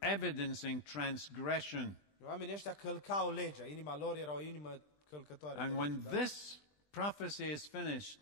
evidencing transgression. Oamenii ăștia călcau legea, inima lor era o inimă călcătoare. And de when lege, da? this prophecy is finished,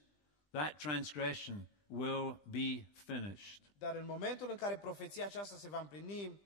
that transgression will be finished. Dar în momentul în care profeția aceasta se va împlini,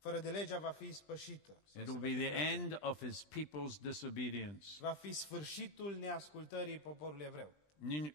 fără de legea va fi spășită. It will be the end of his people's disobedience. Va fi sfârșitul neascultării poporului evreu.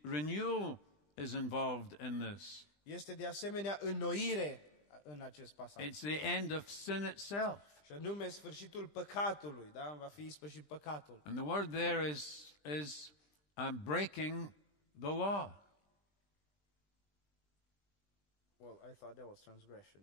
Renewal is involved in this. Este de asemenea înnoire în acest pasaj. It's the end of sin itself. Și anume sfârșitul păcatului, da? Va fi spășit păcatul. And the word there is breaking the law. Well, I thought that was transgression.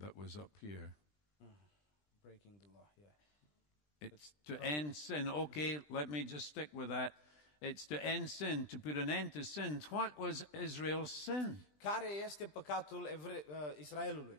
That was up here. Breaking the law, yeah. It's to end sin. Okay, let me just stick with that. It's to end sin, to put an end to sin. What was Israel's sin? Care este păcatul Israelului?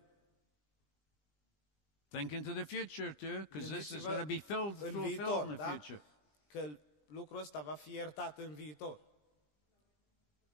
Think into the future too, because this is Gândiți-vă going to be în fulfilled viitor, in the da? future. Că lucrul ăsta va fi iertat în viitor.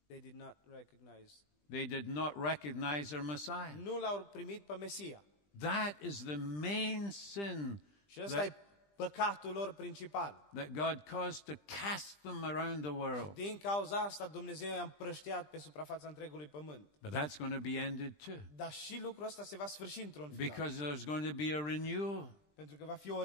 They did not recognize. They did not recognize their Messiah. Nu l-au primit pe Mesia. That is the main sin Și ăsta e păcatul lor principal. that God caused to cast them around the world. Din cauza asta Dumnezeu i-a împrăștiat pe suprafața întregului pământ. But that's going to be ended too, Dar și lucrul ăsta se va sfârși într-un final. because there's going to be a renewal. Pentru că va fi o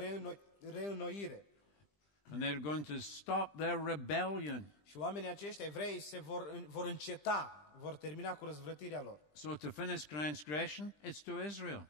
reînnoire. And they're going to stop their rebellion. Și oamenii aceștia, evrei, se vor înceta, vor termina cu răzvrătirea lor. So to finish transgression, it's to Israel.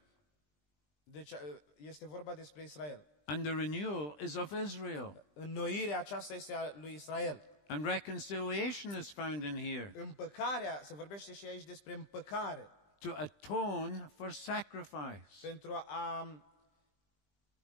Deci este vorba despre Israel. And the renewal is of Israel. Înnoirea aceasta este a lui Israel. And reconciliation is found in here. Împăcarea, se vorbește și aici despre împăcare. To atone for sacrifice. Pentru a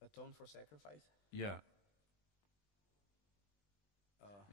atone for sacrifice. Yeah.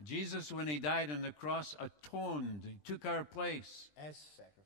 Jesus, when he died on the cross, atoned. He took our place. As sacrifice.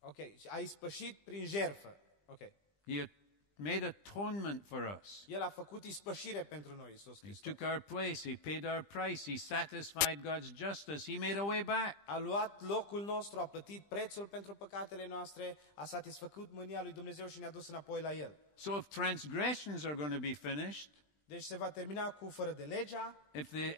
Ok, ai spășit prin jertfă. Ok. He made atonement for us. El a făcut ispășire pentru noi, Iisus He Hristos. took our place. He paid our price. He satisfied God's justice. He made a way back. A luat locul nostru, a plătit prețul pentru păcatele noastre, a satisfăcut mânia lui Dumnezeu și ne-a dus înapoi la El. So if transgressions are going to be finished, Deci se va termina cu fără de legea, if the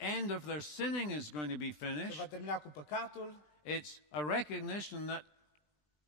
end of their sinning is going to be se finished, va termina cu păcatul it's a recognition that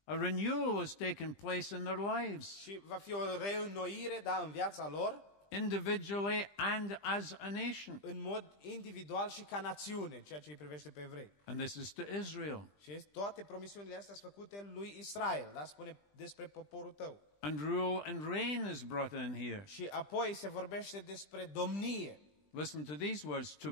a renewal has taken place in their lives, și va fi o reînnoire, da, în viața lor, individually and as a nation. în mod individual și ca națiune, ceea ce îi privește pe evrei. And this is to Israel. Și toate promisiunile astea sunt făcute lui Israel, da? Spune despre poporul tău. And rule and reign is brought in here. Și apoi se vorbește despre domnie. Listen to these words, to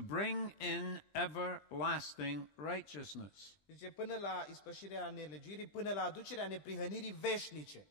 bring in everlasting righteousness. Zice, până la ispășirea nelegirii, până la aducerea neprihănirii veșnice.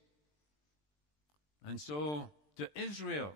And so to Israel,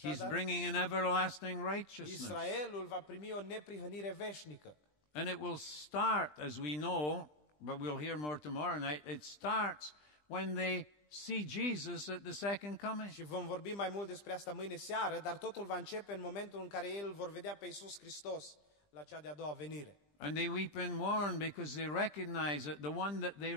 he's Așadar, bringing in everlasting righteousness. Israelul va primi o neprihănire veșnică. And it will start, as we know, but we'll hear more tomorrow night, it starts when they see Jesus at the second coming. Și vom vorbi mai mult despre asta mâine seară, dar totul va începe în momentul în care ei îl vor vedea pe Iisus Hristos la cea de-a doua venire. And they weep and mourn because they recognize that the one that they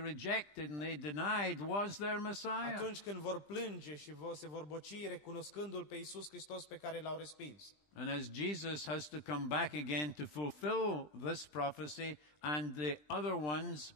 rejected and they denied was their Messiah. Atunci când vor plânge și se vor boci recunoscându-L pe Iisus Hristos pe care l-au respins. And as Jesus has to come back again to fulfill this prophecy and the other ones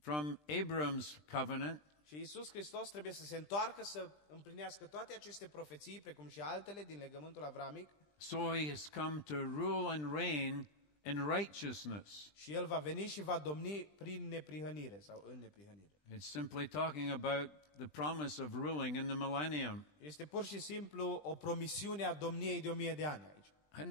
from Abraham's covenant, Și Iisus Hristos trebuie să se întoarcă să împlinească toate aceste profeții, precum și altele din legământul avramic, so he has come to rule and reign in righteousness. și El va veni și va domni prin neprihănire sau în neprihănire. It's simply talking about the promise of ruling in the millennium. Este pur și simplu o promisiune a domniei de 1000 de ani aici. And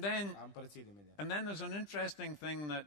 then A împărățirii imediat. there's an interesting thing that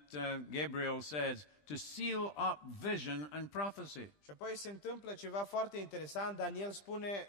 Gabriel says, to seal up vision and prophecy. Și apoi se întâmplă ceva foarte interesant.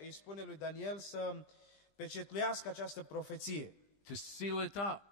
Îi spune lui Daniel să pecetluiască această profeție. To seal it up.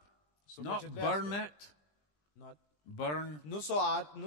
Să o Not pecetluiască. burn it. Burn. Nu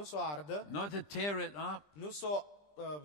s-o ardă, Not to tear it up. nu s-o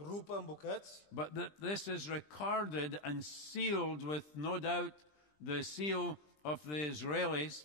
rupă în bucăți, But that this is recorded and sealed with, no doubt, the seal of the Israelis,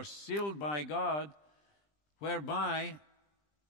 sealed by God, whereby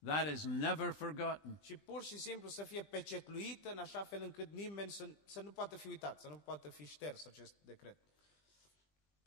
that is never forgotten. și pur și simplu să fie pecetluită în așa fel încât nimeni să nu poată fi uitat, să nu poată fi șters acest decret.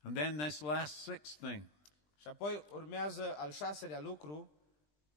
And then this last sixth thing, Și apoi urmează al 6-lea lucru,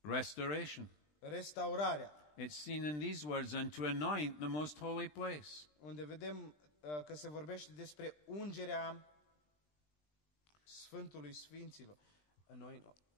restoration. restaurarea, It's seen in these words, and to anoint the most holy place. unde vedem că se vorbește despre ungerea Sfântului Sfinților.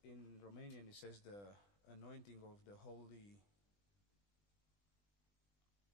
In Romanian it says the anointing of the holy.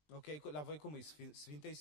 Ok, la voi cum e? Sfintei?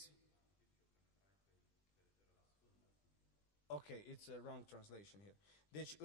Ok, it's a wrong translation here. Deci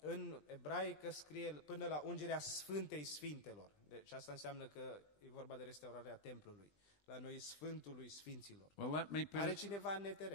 în ebraică scrie până la ungerea Sfântei Sfintelor. Deci asta înseamnă că e vorba de restaurarea templului. La noi Sfântului Sfinților. Well, let me put Are it, cineva în NTR?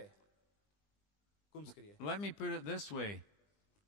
Cum scrie? let me put it this way.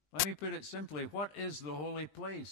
Let me put it simply. What is the holy place?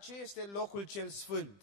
Ce este locul cel sfânt?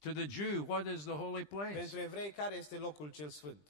To the Jew, what is the holy place? Pentru evrei, care este locul cel sfânt?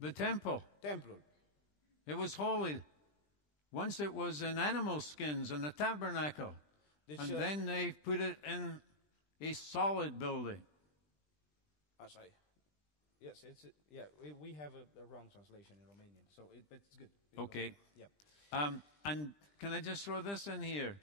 The temple. Templul. It was holy. Once it was in animal skins and a tabernacle. Deci, And then they put it in a solid building. așa e. Yes, we have a wrong translation in Romanian, so it's good. Okay. Yeah. And can I just throw this in here?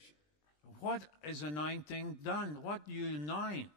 What is anointing done? What you anoint?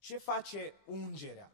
Ce face ungerea?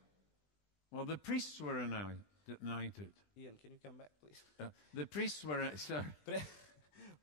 Well, the priests were anointed. Ian, can you come back, please? The priests were, sorry.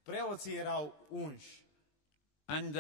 Preoții erau unși. And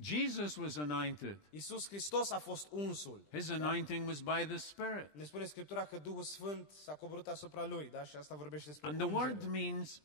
Jesus was anointed. Iisus Hristos a fost unsul. His anointing was by the Spirit. Ne spune Scriptura că Duhul Sfânt s-a coborât asupra lui, da? Și asta vorbește despre And the word ungere. means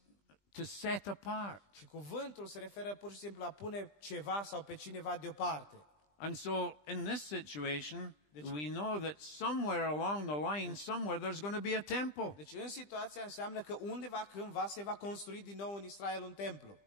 to set apart. Și cuvântul se referă pur și simplu a pune ceva sau pe cineva deoparte. And so in this situation, we know that somewhere along the line, somewhere there's going to be a temple. Deci în situația înseamnă că undeva, cândva, se va construi din nou în Israel un templu.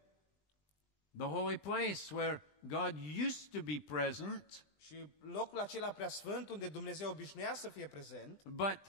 The holy place where God used to be present, Și locul acela preasfânt unde Dumnezeu obișnuia să fie prezent, but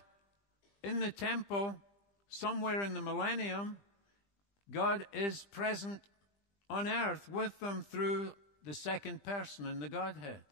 in the temple, somewhere in the millennium, God is present on earth with them through the second person in the Godhead.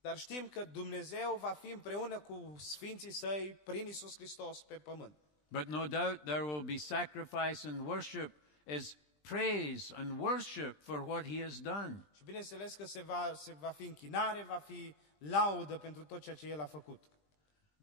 dar știm că Dumnezeu va fi împreună cu Sfinții Săi prin Iisus Hristos pe pământ. But no doubt there will be sacrifice and worship as praise and worship for what he has done. Și bineînțeles că se va fi închinare, va fi laudă pentru tot ceea ce El a făcut.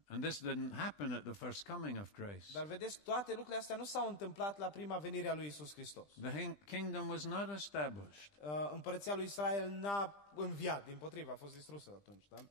And this didn't happen at the first coming of Christ. Dar vedeți, toate lucrurile astea nu s-au întâmplat la prima venire a lui Iisus Hristos. The kingdom was not established. Împărăția lui Israel n-a înviat, dimpotrivă, a fost distrusă atunci. Da?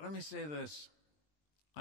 Let me say this.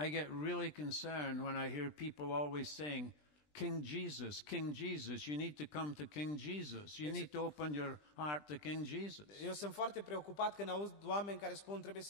I get really concerned when I hear people always saying, King Jesus, King Jesus, you need to come to King Jesus. You need to open your heart to King Jesus. Eu sunt foarte preocupat când aud oameni care spun trebuie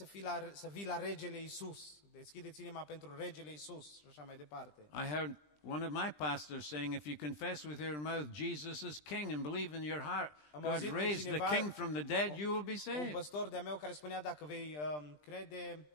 să vii la regele Iisus. Deschideți inima pentru regele Iisus și așa mai departe. I heard one of my pastors saying, if you confess with your mouth Jesus is King and believe in your heart God raised the King from the dead, you will be Un saved. păstor de-a meu care spunea dacă vei crede,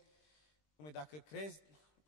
dacă crezi,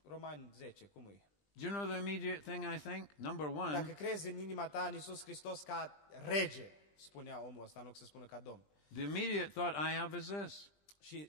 Romani 10, cum e? Do you know the immediate thing I think? Number one, Dacă crezi în inima ta în Iisus Hristos ca rege, spunea omul ăsta, în loc să spună ca domn. the immediate thought I have is this. Și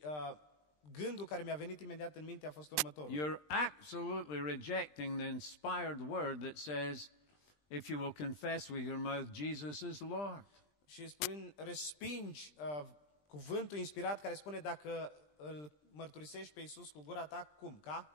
gândul care mi-a venit imediat în minte a fost următorul. You're absolutely rejecting the inspired word that says, if you will confess with your mouth, Jesus is Lord. Și respingi cuvântul inspirat care spune dacă îl mărturisești pe Iisus cu gura ta, cum? Ca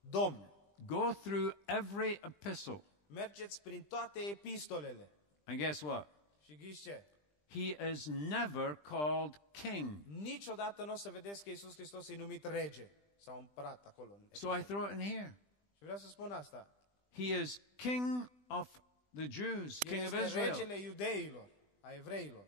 Domn. Go through every epistle. Mergeți prin toate epistolele. And guess what? Și ghiși ce? He is never called king. Niciodată nu o să vedeți că Iisus Hristos e numit rege sau împărat acolo. So I throw it in here. Și vreau să spun asta. He is king of the Jews, El king of este Israel. regele iudeilor, a evreilor.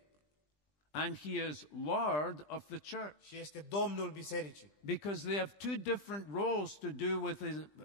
and he is Lord of the church. și este Domnul bisericii. Because they have two different roles to do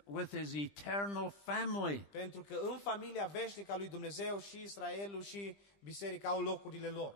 with his eternal family. Pentru că în familia veșnică a lui Dumnezeu și Israelul și biserica au locurile lor.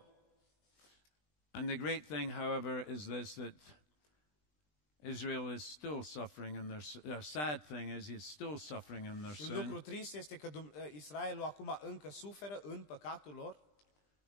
And the great thing, however, is this, that Israel is still suffering in their sad thing is he's still suffering in their Și un sin. lucru trist este că Israelul acum încă suferă în păcatul lor.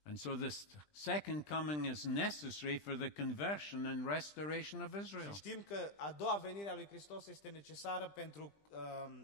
And so this second coming is necessary for the conversion and restoration of Israel. Și știm că a doua venire a lui Hristos este necesară pentru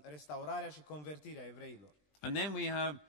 restaurarea și convertirea evreilor. And then we have,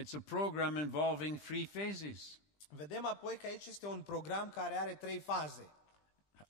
it's a program involving 3 phases. Vedem apoi că aici este un program care are 3 faze.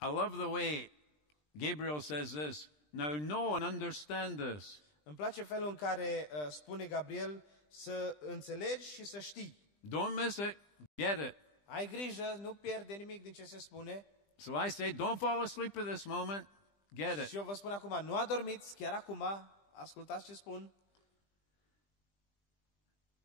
I love the way Gabriel says this. Now know and understand this. Îmi place felul în care spune Gabriel să înțelegi și să știi. Don't miss it. Get it. Ai grijă, nu pierde nimic din ce se spune. So I say, don't fall asleep at this moment. Get it. Și eu vă spun acum, nu adormiți, chiar acum, ascultați ce spun.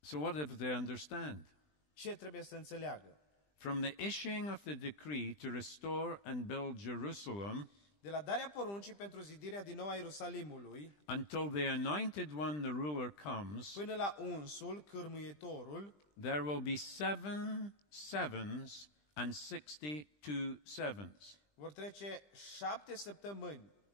So what if they understand? Ce trebuie să înțeleagă? From the issuing of the decree to restore and build Jerusalem De la darea poruncii pentru zidirea din nou a Ierusalimului, until the anointed one, the ruler, comes, până la unsul, cârmuitorul, there will be 7 sevens and 62 sevens. vor trece 7 săptămâni.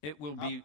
It will be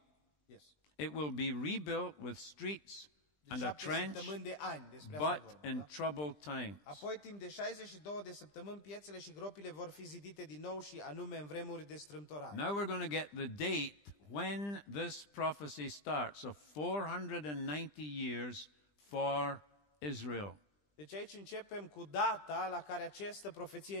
Yes. it will be rebuilt with streets and a 7 trench, săptămâni de ani. Despre asta but vorbim, in da? troubled times. Apoi, timp de 62 de săptămâni, piețele și gropile vor fi zidite din nou și anume în vremuri de strâmtorare. Now we're going to get the date when this prophecy starts of 490 years for Israel. Deci aici începem cu data la care această profeție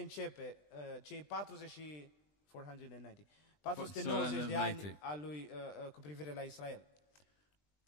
începe, cei 490 de ani a lui, cu privire la Israel.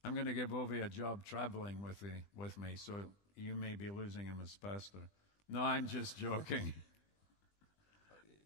I'm going to give Ovi a job traveling with me, so you may be losing him as pastor. No, I'm just joking.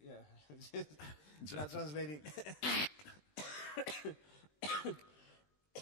Yeah, not translating.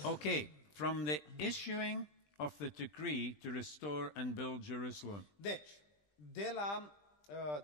Okay, from the issuing of the decree to restore and build Jerusalem. Deci, de la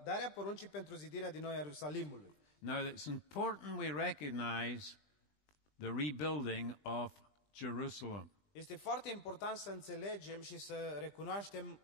darea poruncii pentru zidirea din nou a Ierusalimului. Now, it's important we recognize the rebuilding of Jerusalem. Este foarte important să înțelegem și să recunoaștem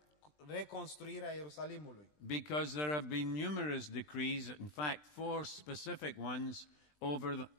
reconstruirea Ierusalimului. Because there have been numerous decrees, in fact, 4 specific ones over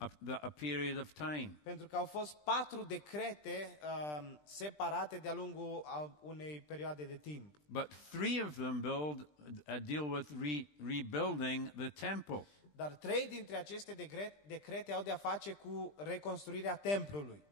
a period of time. Pentru că au fost 4 decrete separate de-a lungul unei perioade de timp. But 3 of them deal with rebuilding the temple. Dar 3 dintre aceste decrete au de-a face cu reconstruirea templului.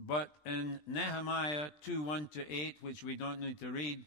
But in Nehemiah 2:1-8, which we don't need to read,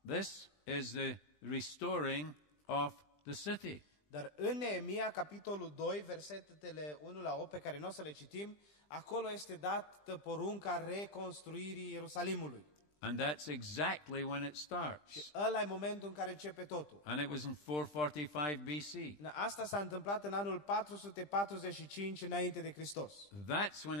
this is the restoring of the city. Dar în Neemia, capitolul 2, versetele 1 la 8, pe care nu o să le citim, acolo este dată porunca reconstruirii Ierusalimului. And that's exactly when it Și starts. ăla e momentul în care începe totul. And it was in 445 BC. Asta s-a întâmplat în anul 445 înainte de Hristos. That's when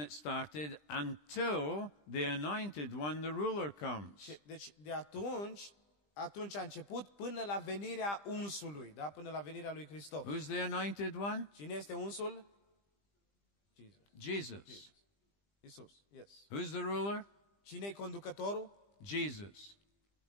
it started until the anointed one, the ruler, comes. Și, deci de atunci a început până la venirea unsului, da? Până la venirea lui Hristos. Who's the anointed one? Cine este unsul? Jesus. Isus. Yes. Who's the ruler? Cine e conducătorul? Jesus.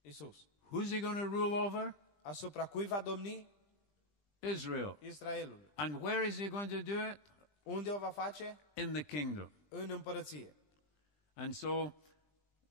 Isus. Who's he going to rule over? Asupra cui va domni? Israel. Israelul. And where is he going to do it? Unde o va face? In the kingdom. În împărăție. And so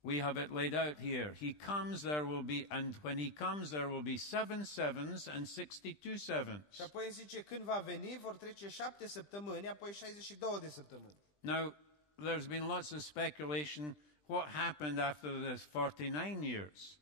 we have it laid out here. He comes, there will be, and when he comes, there will be 7 sevens and 62 sevens. Și apoi zice, când va veni, vor trece 7 săptămâni, apoi 62 de săptămâni. Now, there's been lots of speculation what happened after the 49 years.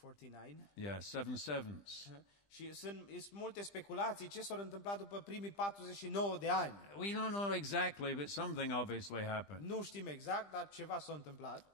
49? Yeah, 7 sevens. Și sunt multe speculații ce s-a întâmplat după primii 49 de ani. We don't know exactly, but something obviously happened. Nu știm exact, dar ceva s-a întâmplat.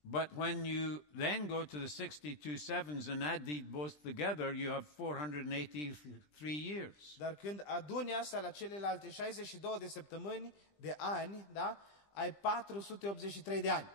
But when you then go to the 62 sevens and add these both together, you have 483 years. Dar când aduni asta la celelalte 62 de săptămâni, de ani, da? Ai 483 de ani.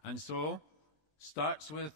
And so, starts with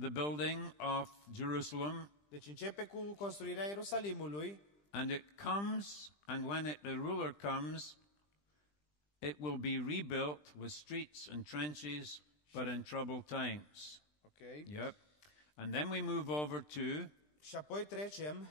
the building of Jerusalem Deci începe cu construirea Ierusalimului and it comes, and when the ruler comes, it will be rebuilt with streets and trenches, but in troubled times. Ok. Yep. And then we move over to Și apoi trecem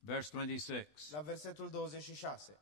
verse 26. la versetul 26.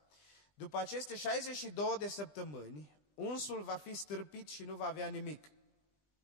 După aceste 62 de săptămâni, unsul va fi stârpit și nu va avea nimic.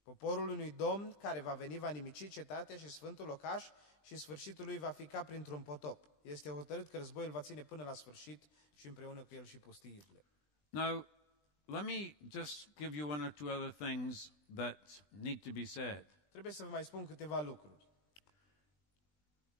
Poporul unui domn care va veni va nimici cetatea și sfântul locaș și sfârșitul lui va fi ca printr-un potop. Este hotărât că războiul va ține până la sfârșit și împreună cu el și pustiile. Now, let me just give you one or two other things that need to be said. Trebuie să vă mai spun câteva lucruri.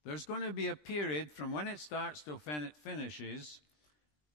There's going to be a period from when it starts to when it finishes,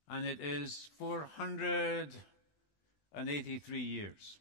and it is 483 years.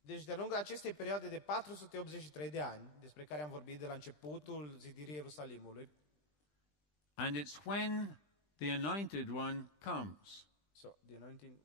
Deci, de-a lungul acestei perioade de 483 de ani, despre care am vorbit de la începutul zidirii Ierusalimului, And it's when the anointed one comes. so, the anointing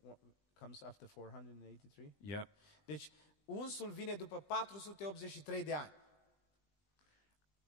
comes after 483? Yep. Deci, unsul vine după 483 de ani.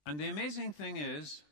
And the amazing thing is,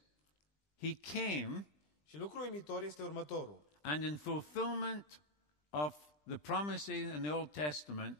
he came, Și lucrul uimitor este următorul. and in fulfillment of the promises in the Old Testament,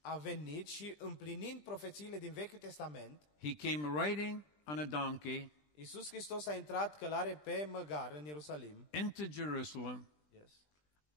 A venit și împlinind profețiile din Vechiul Testament, he came riding on a donkey Iisus Hristos a intrat călare pe măgar în Ierusalim. into Jerusalem, Yes.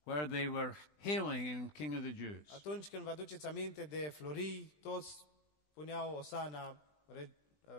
where they were hailing him King of the Jews. Atunci când vă aduceți aminte de florii, toți puneau Osana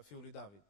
fiului David.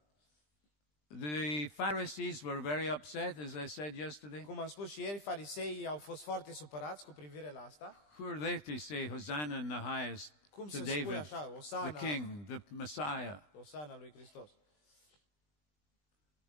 The Pharisees were very upset, as I said yesterday. Cum am spus și ieri, fariseii au fost foarte supărați cu privire la asta. Who are they to say Hosanna in the highest Cum to să spui David, așa, the Osana, King, the Messiah? Osana lui Hristos.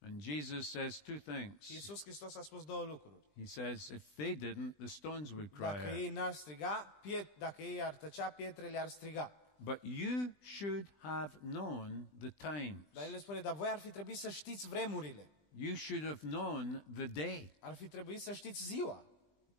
And Jesus says two Și things. Iisus Hristos a spus două lucruri. He says, if they didn't, the stones would cry Dacă ei out. n-ar striga, dacă ei ar tăcea, pietrele ar striga. But you should have known the times. Dar el le spune, dar voi ar fi trebuit să știți vremurile. You should have known the day. Ar fi trebuit să știți ziua.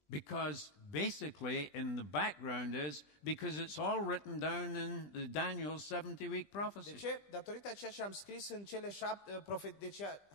Because basically, in the background is, because it's all written down in the Daniel's 70-week De prophecy. ce? Datorită a ceea ce am scris în cele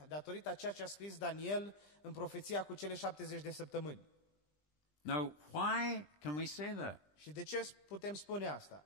datorită a ceea ce a scris Daniel în profeția cu cele 70 de săptămâni. Now, why can we say that? Și de ce putem spune asta?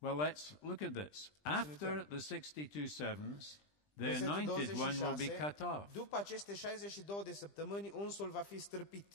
Well, let's look at this. After the 62 sevens, the Versetul anointed one will be 26, cut off. după aceste 62 de săptămâni, unsul va fi stârpit.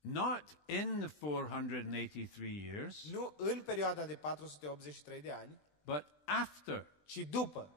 Not in the 483 years, Nu în perioada de 483 de ani, but after. ci după.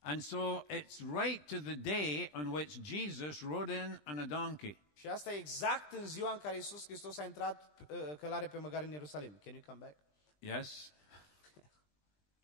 And so it's right to the day on which Jesus rode in on a donkey. Și asta e exact în ziua în care Iisus Hristos a intrat călare pe măgar în Ierusalim. Can you come back? Yes?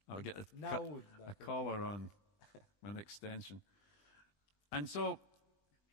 I'll get N-aud, a dacă- collar on an extension. And so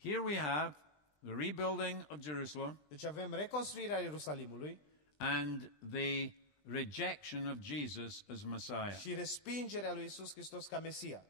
here we have the rebuilding of Jerusalem Deci avem reconstruirea Ierusalimului and the rejection of Jesus as Messiah. și respingerea lui Iisus Hristos ca Mesia.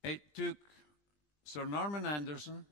It took Sir Norman Anderson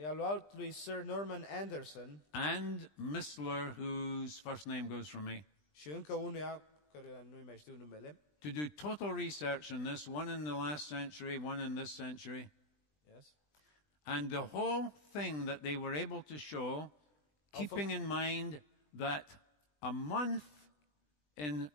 I-a luat lui Sir Norman Anderson and Missler, whose first name goes from me, și încă unuia, căruia nu mai știu numele, to do total research on this, one in the last century, one in this century. yes? And the whole thing that they were able to show, keeping in mind that a month in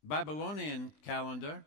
Babylonian calendar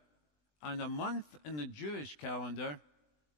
and a month in the Jewish calendar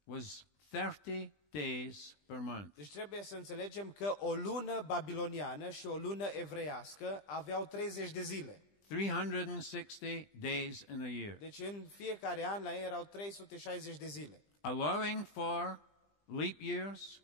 was 30 days per month. Deci trebuie să înțelegem că o lună babiloniană și o lună evreiască aveau 30 de zile. 360 days in a year. Deci în fiecare an la ei erau 360 de zile. Allowing for leap years,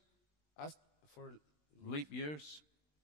Leap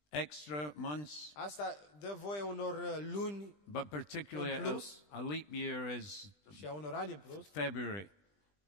extra months, Asta dă voie unor luni but particularly In plus? a leap year is și a unor ani în plus. February.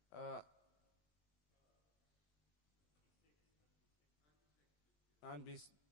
Uh,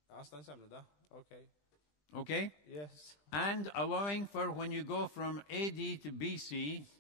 Asta înseamnă, da? Ok. Okay? Yes. And allowing for when you go from AD to BC,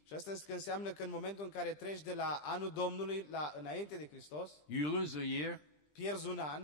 Și asta înseamnă că în momentul în care treci de la anul Domnului la înainte de Hristos, you lose a year. pierzi un an.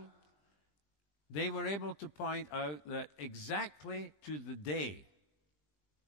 They were able to point out that exactly to the day,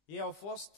Ei au fost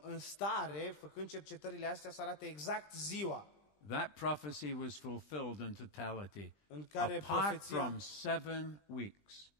în stare, făcând cercetările astea, să arate exact ziua That prophecy was fulfilled in totality, în care apart profeția... from 7 weeks.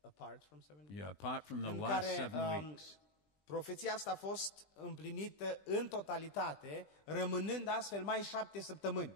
Apart from 7? Yeah, apart from the În last care 7 weeks. profeția asta a fost împlinită în totalitate, rămânând astfel mai 7 săptămâni.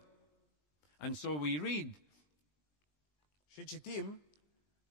And so we read, Și citim,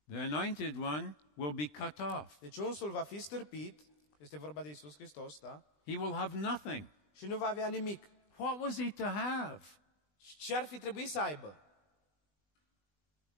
the anointed one will be cut off. deci unsul va fi stârpit, este vorba de Iisus Hristos, da? He will have nothing. Și nu va avea nimic. What was he to have? Și ce ar fi trebuit să aibă?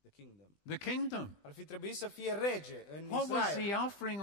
The kingdom. The kingdom. Ar fi trebuit să fie rege în What was he Israel. offering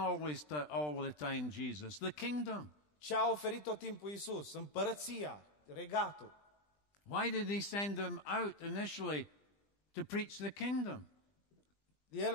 all the time, Jesus? The kingdom. Ce a oferit tot timpul Iisus? Împărăția, regatul. Why did he send them out initially to preach the kingdom? El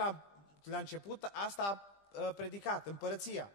la început asta a predicat, împărăția.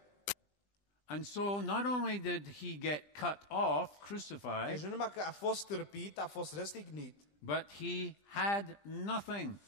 And so not only did he get cut off, crucified, Deci nu numai că a fost stârpit, a fost răstignit, but he had nothing.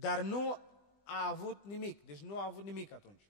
dar nu a avut nimic. Deci nu a avut nimic atunci.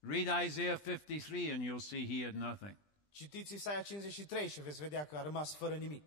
Read Isaiah 53 and you'll see he had nothing. Citiți Isaia 53 și veți vedea că a rămas fără nimic.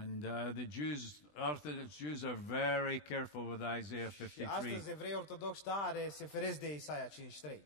And the Jews, Orthodox Jews, are very careful with Isaiah Și 53. astăzi evrei ortodoxi tare se feresc de Isaia 53.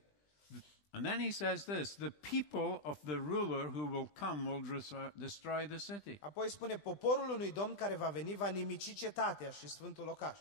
And then he says this, the people of the ruler who will come will destroy the city. Apoi spune, poporul unui domn care va veni va nimici cetatea și sfântul locaș.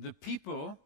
The people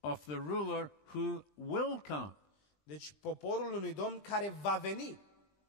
of the ruler who will come. Deci poporul unui domn care va veni.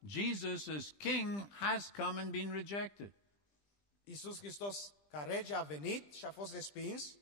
Jesus as king has come and been rejected. Iisus Hristos ca rege a venit și a fost respins,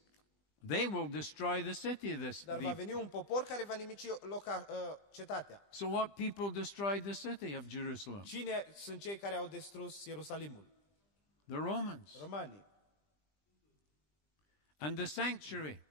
They will destroy the city, dar va veni un popor care va nimici cetatea. So what people destroyed the city of Jerusalem? Cine sunt cei care au distrus Ierusalimul? The Romans. Romanii. And the sanctuary.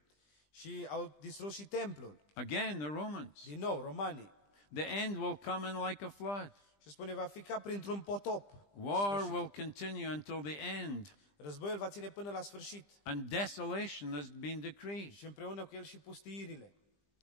Și au distrus și templul. Again, the Romans. Din nou, romanii. The end will come in like a flood. Și spune, va fi ca printr-un potop. War will continue until the end. Războiul va ține până la sfârșit. And desolation has been decreed. Și împreună cu el și pustiirile.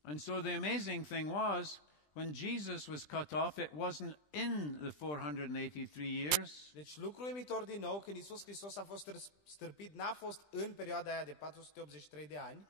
And so the amazing thing was, when Jesus was cut off, it wasn't in the 483 years. Deci lucrul uimitor din nou, când Iisus Hristos a fost stârpit, n-a fost în perioada aia de 483 de ani,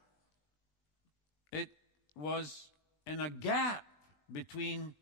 It was in a gap between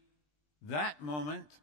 that moment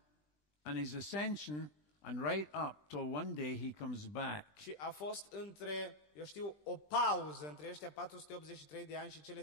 and his ascension and right up till one day he comes back. și a fost între, eu știu, o pauză între ăștia 483 de ani și cele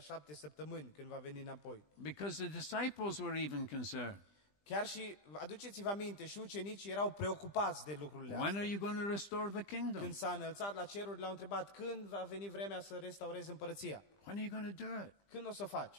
7 săptămâni când va veni înapoi. Because the disciples were even concerned. Chiar și, aduceți-vă aminte, și ucenicii erau preocupați de lucrurile When are astea. you going to restore the kingdom? Când s-a înălțat la ceruri, l-au întrebat, când va veni vremea să restaurezi împărăția? When are you going to do it? Când o să o faci?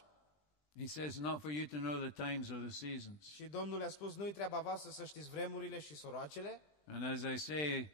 He says, not for you to know the times or the seasons. Și Domnul le-a spus, nu-i treaba voastră să știți vremurile și soroacele. And as I say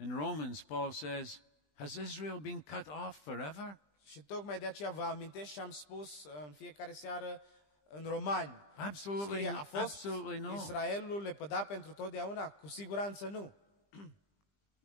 in Romans, Paul says, has Israel been cut off forever? Și tocmai de aceea vă amintesc și am spus în fiecare seară în Romani. Absolutely, A fost absolutely no. Israelul lepădat pentru totdeauna? Cu siguranță nu.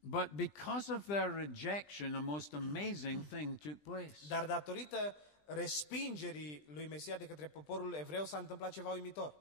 But because of their rejection, a most amazing thing took place. Dar datorită respingerii lui Mesia de către poporul evreu s-a întâmplat ceva uimitor.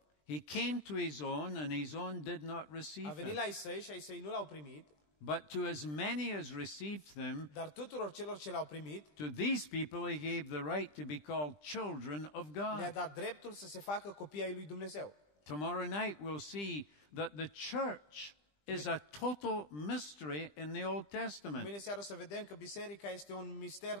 He came to his own, and his own did not receive A venit him. la ei săi și ai săi nu l-au primit, But to as many as received them, dar tuturor celor ce l-au primit, to these people he gave the right to be called children of le-a God. dat dreptul să se facă copii ai lui Dumnezeu. Tomorrow night we'll see that the church is a total mystery in the Old Testament. Mâine seară o să vedem că biserica este un mister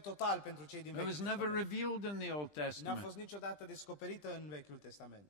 total pentru cei din It Vechiul was never Testament. revealed in the Old N-a Testament. fost niciodată descoperită în Vechiul Testament.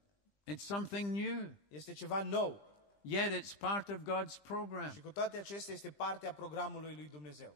It's something new, Este ceva nou. yet it's part of God's program. Și cu toate acestea este parte a programului lui Dumnezeu.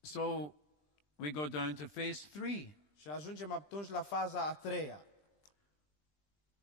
So we go down to phase 3, Și ajungem atunci la faza a treia.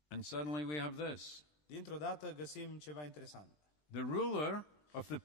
and suddenly we have this. Dintr-o dată găsim ceva interesant. The ruler of the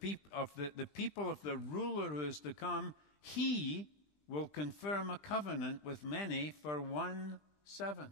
people of the ruler who is to come, he will confirm a covenant with many for 1/7.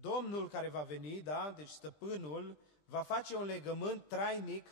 Domnul care va veni, da, deci stăpânul, va face un legământ trainic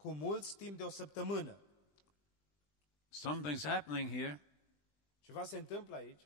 cu mulți timp de o săptămână. Something's happening here. Ceva se întâmplă aici.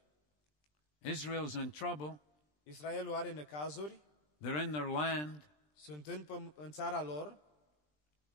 Israel's in trouble. Israelul are necazuri, they're in their land, sunt în țara lor,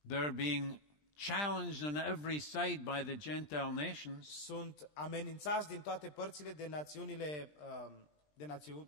they're being challenged on every side by the Gentile nations. sunt amenințați din toate părțile de națiunile,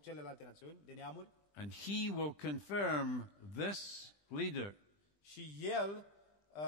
celelalte națiuni, de neamuri, And he will confirm this leader. și el,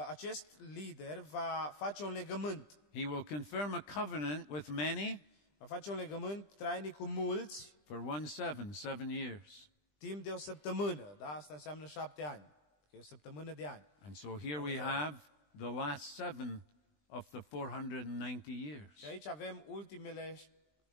acest lider, va face un legământ. He will confirm a covenant with many Va face un legământ trainic cu mulți, for 7 years. timp de o săptămână, da? Asta înseamnă 7 ani, că e o săptămână de ani. And so here we have the last 7 of the 490 years. Și aici avem ultimele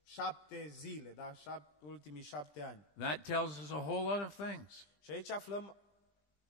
7 zile, da? Ultimii 7 ani. That tells us a whole lot of things. Și aici aflăm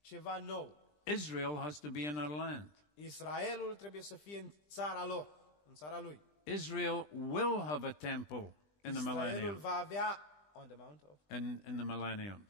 ceva nou. Israel has to be in our land. Israelul trebuie să fie în țara lor, în țara lui. Israel will have a temple in the Israelul millennium. va avea on the mount of, In the millennium.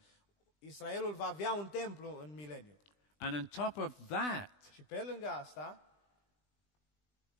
Israelul va avea un templu în mileniu. And on top of that, Și pe lângă asta,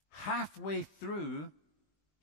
halfway through,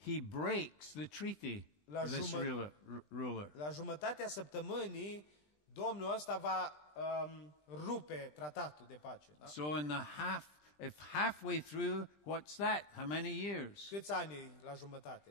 he breaks the treaty, La this ruler. la jumătatea săptămânii, Domnul ăsta va rupe tratatul de pace. Da? So if halfway through, what's that? How many years? Câți ani la jumătate?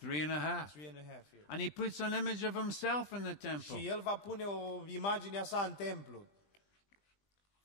3.5. 3.5 years. And he puts an image of himself in the temple. Și el va pune o imagine a sa în templu.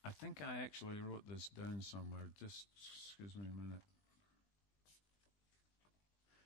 I think I actually wrote this down somewhere. Just excuse me a minute.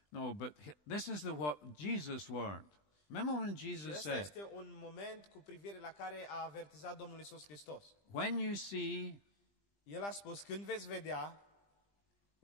No, but this is what Jesus warned. Remember when Jesus Asta said, este un moment cu privire la care a avertizat Domnul Iisus Hristos. when you see El a spus, când veți vedea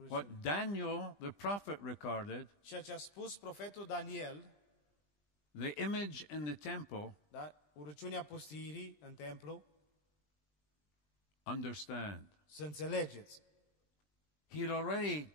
what Daniel the prophet recorded, ceea ce a spus profetul Daniel, the image in the temple, da? Urăciunea pustiirii în templu, understand. să înțelegeți. He already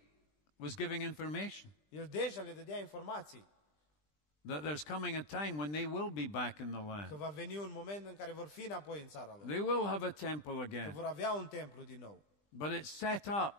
was giving information El deja le dădea informații that there's coming a time when they will be back in the că land. va veni un moment în care vor fi înapoi în țara lor. They will have a temple Că again. vor avea un templu din nou. But it's set up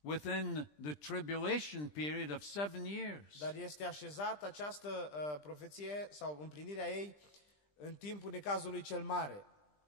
within the tribulation period of 7 years. Dar este așezat această profeție sau împlinirea ei în timpul necazului cel mare.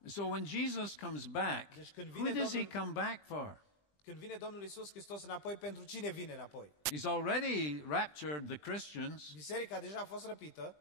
So when Jesus comes back, Deci când who vine does he Domnul, come back for? când vine Domnul Iisus Hristos înapoi, pentru cine vine înapoi? He's already raptured the Christians. Biserica deja a fost răpită.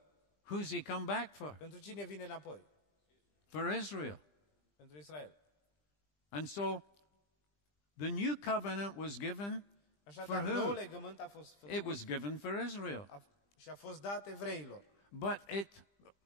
Who's he come back for? Pentru cine vine înapoi? For Israel. Pentru Israel. And so the new covenant was given, Așadar, For nou who? legământ a fost făcut it was given for Israel. și a fost dat evreilor. But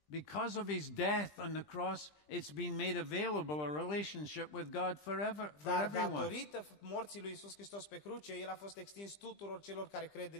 because of his death on the cross, it's been made available a relationship with God forever, for Dar everyone. datorită morții lui Iisus Hristos pe cruce, el a fost extins tuturor celor care cred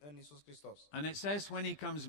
în Iisus Hristos. And it says when he comes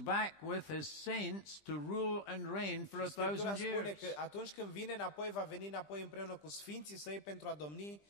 back with his saints to rule and reign for Scriptura 1,000 spune years. că atunci când vine înapoi, va veni înapoi împreună cu sfinții săi pentru a domni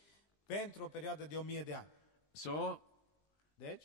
pentru o perioadă de 1000 de ani. So Deci,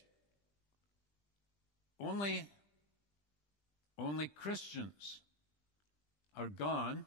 only Christians are gone.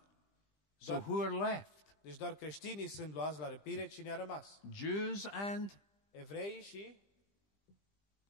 So Dar- who are left? deci doar creștinii sunt luați la răpire, cine a rămas? Jews and Evreii și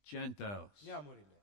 Gentiles. neamurile.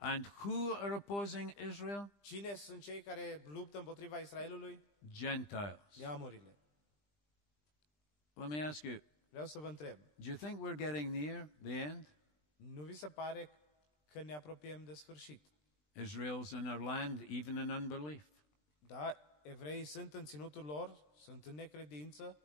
And who are opposing Israel? Cine sunt cei care luptă împotriva Israelului? Gentiles. Neamurile. Let me ask you, Vreau să vă întreb, do you think we're getting near the end? nu vi se pare că ne apropiem de sfârșit? Israel's in our land, even in unbelief. Da, evreii sunt în ținutul lor, sunt în necredință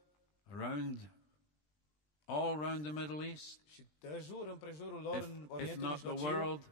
All around the Middle East, și de jur împrejurul lor în if Orientul not the Mijlociu world,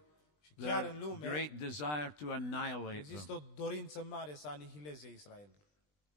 și chiar their în lume great desire to annihilate există them. o dorință mare să anihileze Israel.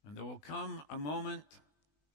And there will come a moment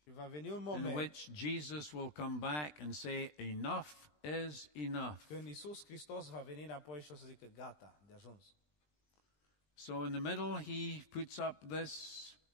Și va veni un in moment which Jesus will come back and say, enough is enough. când Iisus Hristos va veni înapoi și o să zică gata, de ajuns. So in the middle, he puts up this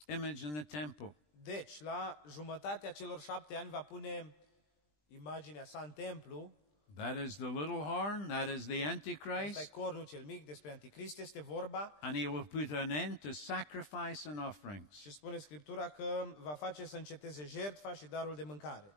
image in the temple. Deci, la jumătatea celor 7 ani va pune imaginea sa în templu. That is the little horn, that is the Asta e Antichrist, cornul cel mic, despre Anticrist este vorba. and he will put an end to sacrifice and offerings. Și spune Scriptura că va face să înceteze jertfa și darul de mâncare.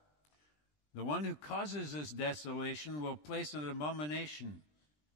The one who causes this desolation will place an abomination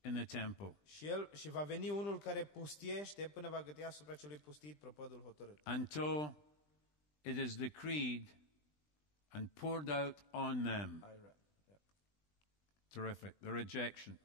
in the temple Și va veni unul care pustiește până va găti asupra celui pustit prăpădul hotărât. until it is decreed and poured out on them. Arad. Terrific. The rejection.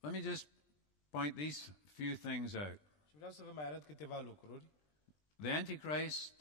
Let me just point these few things out. Și vreau să vă mai arăt câteva lucruri. The Antichrist,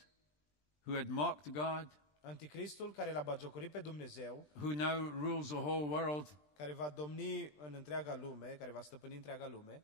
who had mocked God, Anticristul care l-a bagiocorit pe Dumnezeu, who now rules the whole world, care va domni în întreaga lume, care va stăpâni întreaga lume,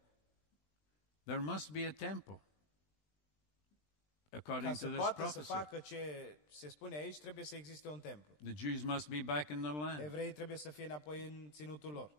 there must be a temple, ca according to să this poată să prophecy. facă ce se spune aici, trebuie să existe un templu. The Jews must be back in the land. Evreii trebuie să fie înapoi în ținutul lor.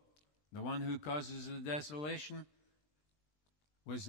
The one who causes the desolation is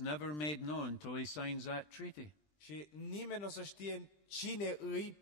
never made known until he signs that treaty. Și nimeni nu o să știe cine îi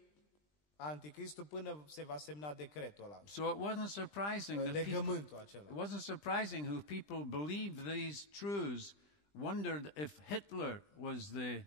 Anticristul până se va semna decretul ăla, So it wasn't surprising that people, legământul acela. it wasn't surprising who people believed these truths, wondered if Hitler was the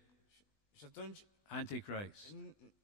Și atunci Antichrist.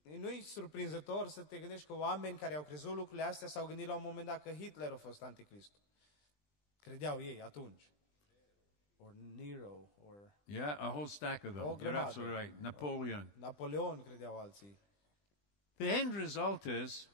nu-i surprinzător să te gândești că oameni care au crezut lucrurile astea s-au gândit la un moment dat că Hitler a fost Anticristul. Credeau ei atunci. Or Nero, or Yeah, a whole stack of them. O You're grămadă. absolutely right. Napoleon. Napoleon credeau alții. The end result is,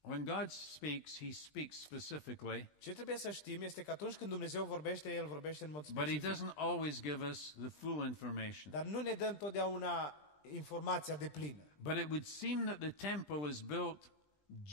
when God speaks, he speaks specifically, Ce trebuie să știm este că atunci când Dumnezeu vorbește, El vorbește în mod but he specific. doesn't always give us the full information. Dar nu ne dă întotdeauna informația de plină. But it would seem that the temple was built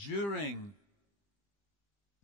during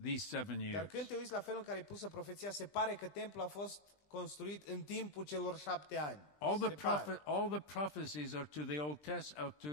these 7 Dar years. când te uiți la felul în care e pusă profeția, se pare că templul a fost construit în timpul celor 7 ani. Se pare. All the prophecies are to the Old Testament, to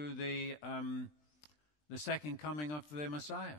the second coming of the Messiah,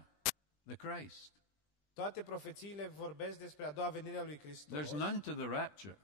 the Christ. Toate profețiile vorbesc despre a doua venire a lui Hristos. There's none to the rapture.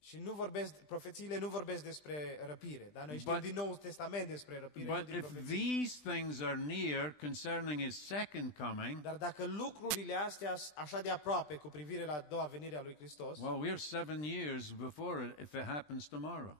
Și nu vorbesc, profețiile nu vorbesc despre răpire, dar noi știm But- din Noul Testament despre răpire, nu But din if profeții. these things are near concerning his second coming, Dar dacă lucrurile astea sunt așa de aproape cu privire la a doua venire a lui Hristos, well, we're 7 years before it if it happens tomorrow.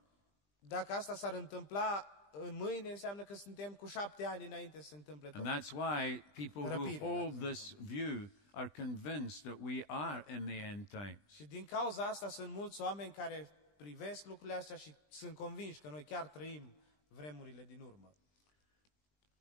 dacă asta s-ar întâmpla mâine, înseamnă că suntem cu 7 ani înainte să se întâmple tot. And that's why people who Răpire. hold this view are convinced that we are in the end times. Și din cauza asta sunt mulți oameni care privesc lucrurile astea și sunt convinși că noi chiar trăim vremurile din urmă.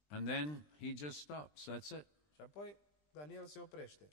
And then he just stops. That's it. Și apoi Daniel se oprește.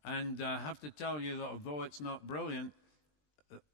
And I have to tell you that although it's not brilliant,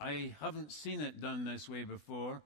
I haven't seen it done this way before.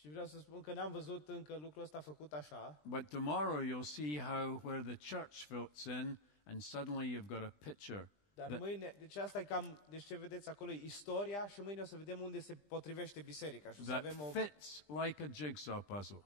Și vreau să spun că n-am văzut încă lucrul ăsta făcut așa, But tomorrow you'll see how where the church fits in, and suddenly you've got a picture. dar That- mâine, deci asta e cam, deci ce vedeți acolo e istoria și mâine o să vedem unde se potrivește biserica și o să That avem fits like a jigsaw puzzle.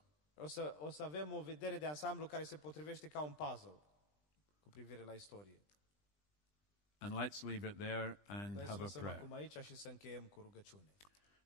o să avem o vedere de ansamblu care se potrivește ca un puzzle cu privire la istorie. And let's leave it there and Hai să have a lăsăm prayer. acum aici și să încheiem cu rugăciune.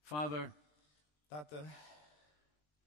Father, Tată,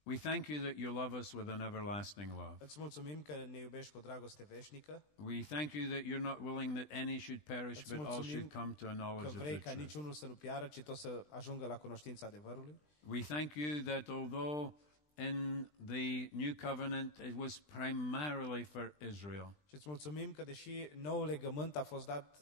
we thank you that you love us with an everlasting love. îți mulțumim că ne iubești cu o dragoste veșnică, We thank you that you're not willing that any should perish, Îți but all mulțumim should come to a că knowledge of vrei the ca truth. niciunul să nu piară, ci tot să ajungă la cunoștința adevărului. We thank you that although in the new covenant it was primarily for Israel, Și îți mulțumim că deși noul legământ a fost dat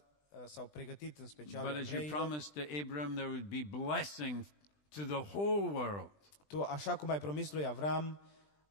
sau pregătit în special but as you evreilor, promised to Abraham, there would be blessing to the whole world. tu, așa cum ai promis lui Avram,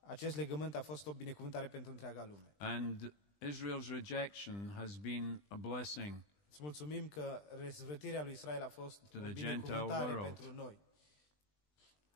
acest legământ a fost o binecuvântare pentru întreaga lume. And Israel's rejection has been a blessing. Îți mulțumim că răzvrătirea lui Israel a fost To o the binecuvântare Gentile world. pentru noi.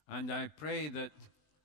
And I pray that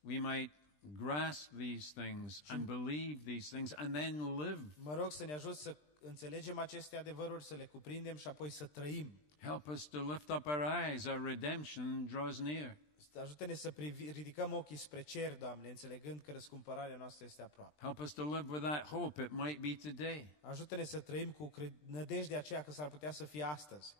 we might grasp these things and believe these things and then live. Mă rog să ne ajut să înțelegem aceste adevăruri, să le cuprindem și apoi să trăim. Help us to lift up our eyes. Our redemption draws near. Ajută-ne să ridicăm ochii spre cer, Doamne, înțelegând că răscumpărarea noastră este aproape. Help us to live with that hope. It might be today. Ajută-ne să trăim cu nădejdea aceea că s-ar putea să fie astăzi.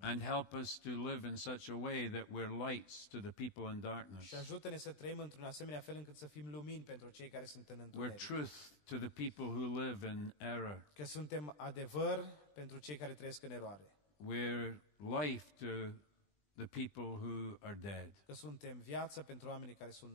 And help us to live in such a way that we're lights to the people in darkness. Și ajută-ne să trăim într-un asemenea fel încât să fim lumini pentru cei care sunt în We're întuneric. truth to the people who live in error. Că suntem adevăr pentru cei care trăiesc în eroare. We're life to the people who are dead. Că suntem viață pentru oamenii care sunt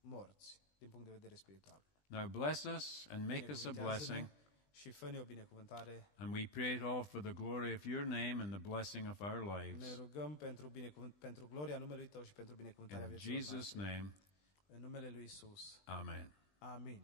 morți din punct de vedere spiritual. Now bless us and make us a blessing. și fă-ne o binecuvântare. And we pray it all for the glory of your name and the blessing of our Ne lives. rugăm pentru gloria numelui Tău și pentru binecuvântarea In vieților Jesus' noastre. name, În numele lui Isus. amen. Amin.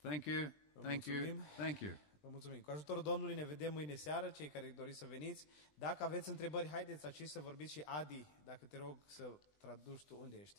Thank you, Vă thank you, mulțumim. thank you. Vă mulțumim. Cu ajutorul Domnului ne vedem mâine seară, cei care doriți să veniți. Dacă aveți întrebări, haideți aici să vorbiți și Adi, dacă te rog să traduci tu unde ești.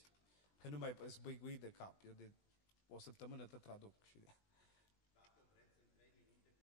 Că nu mai îți băigui de cap. Eu de o săptămână te traduc. Și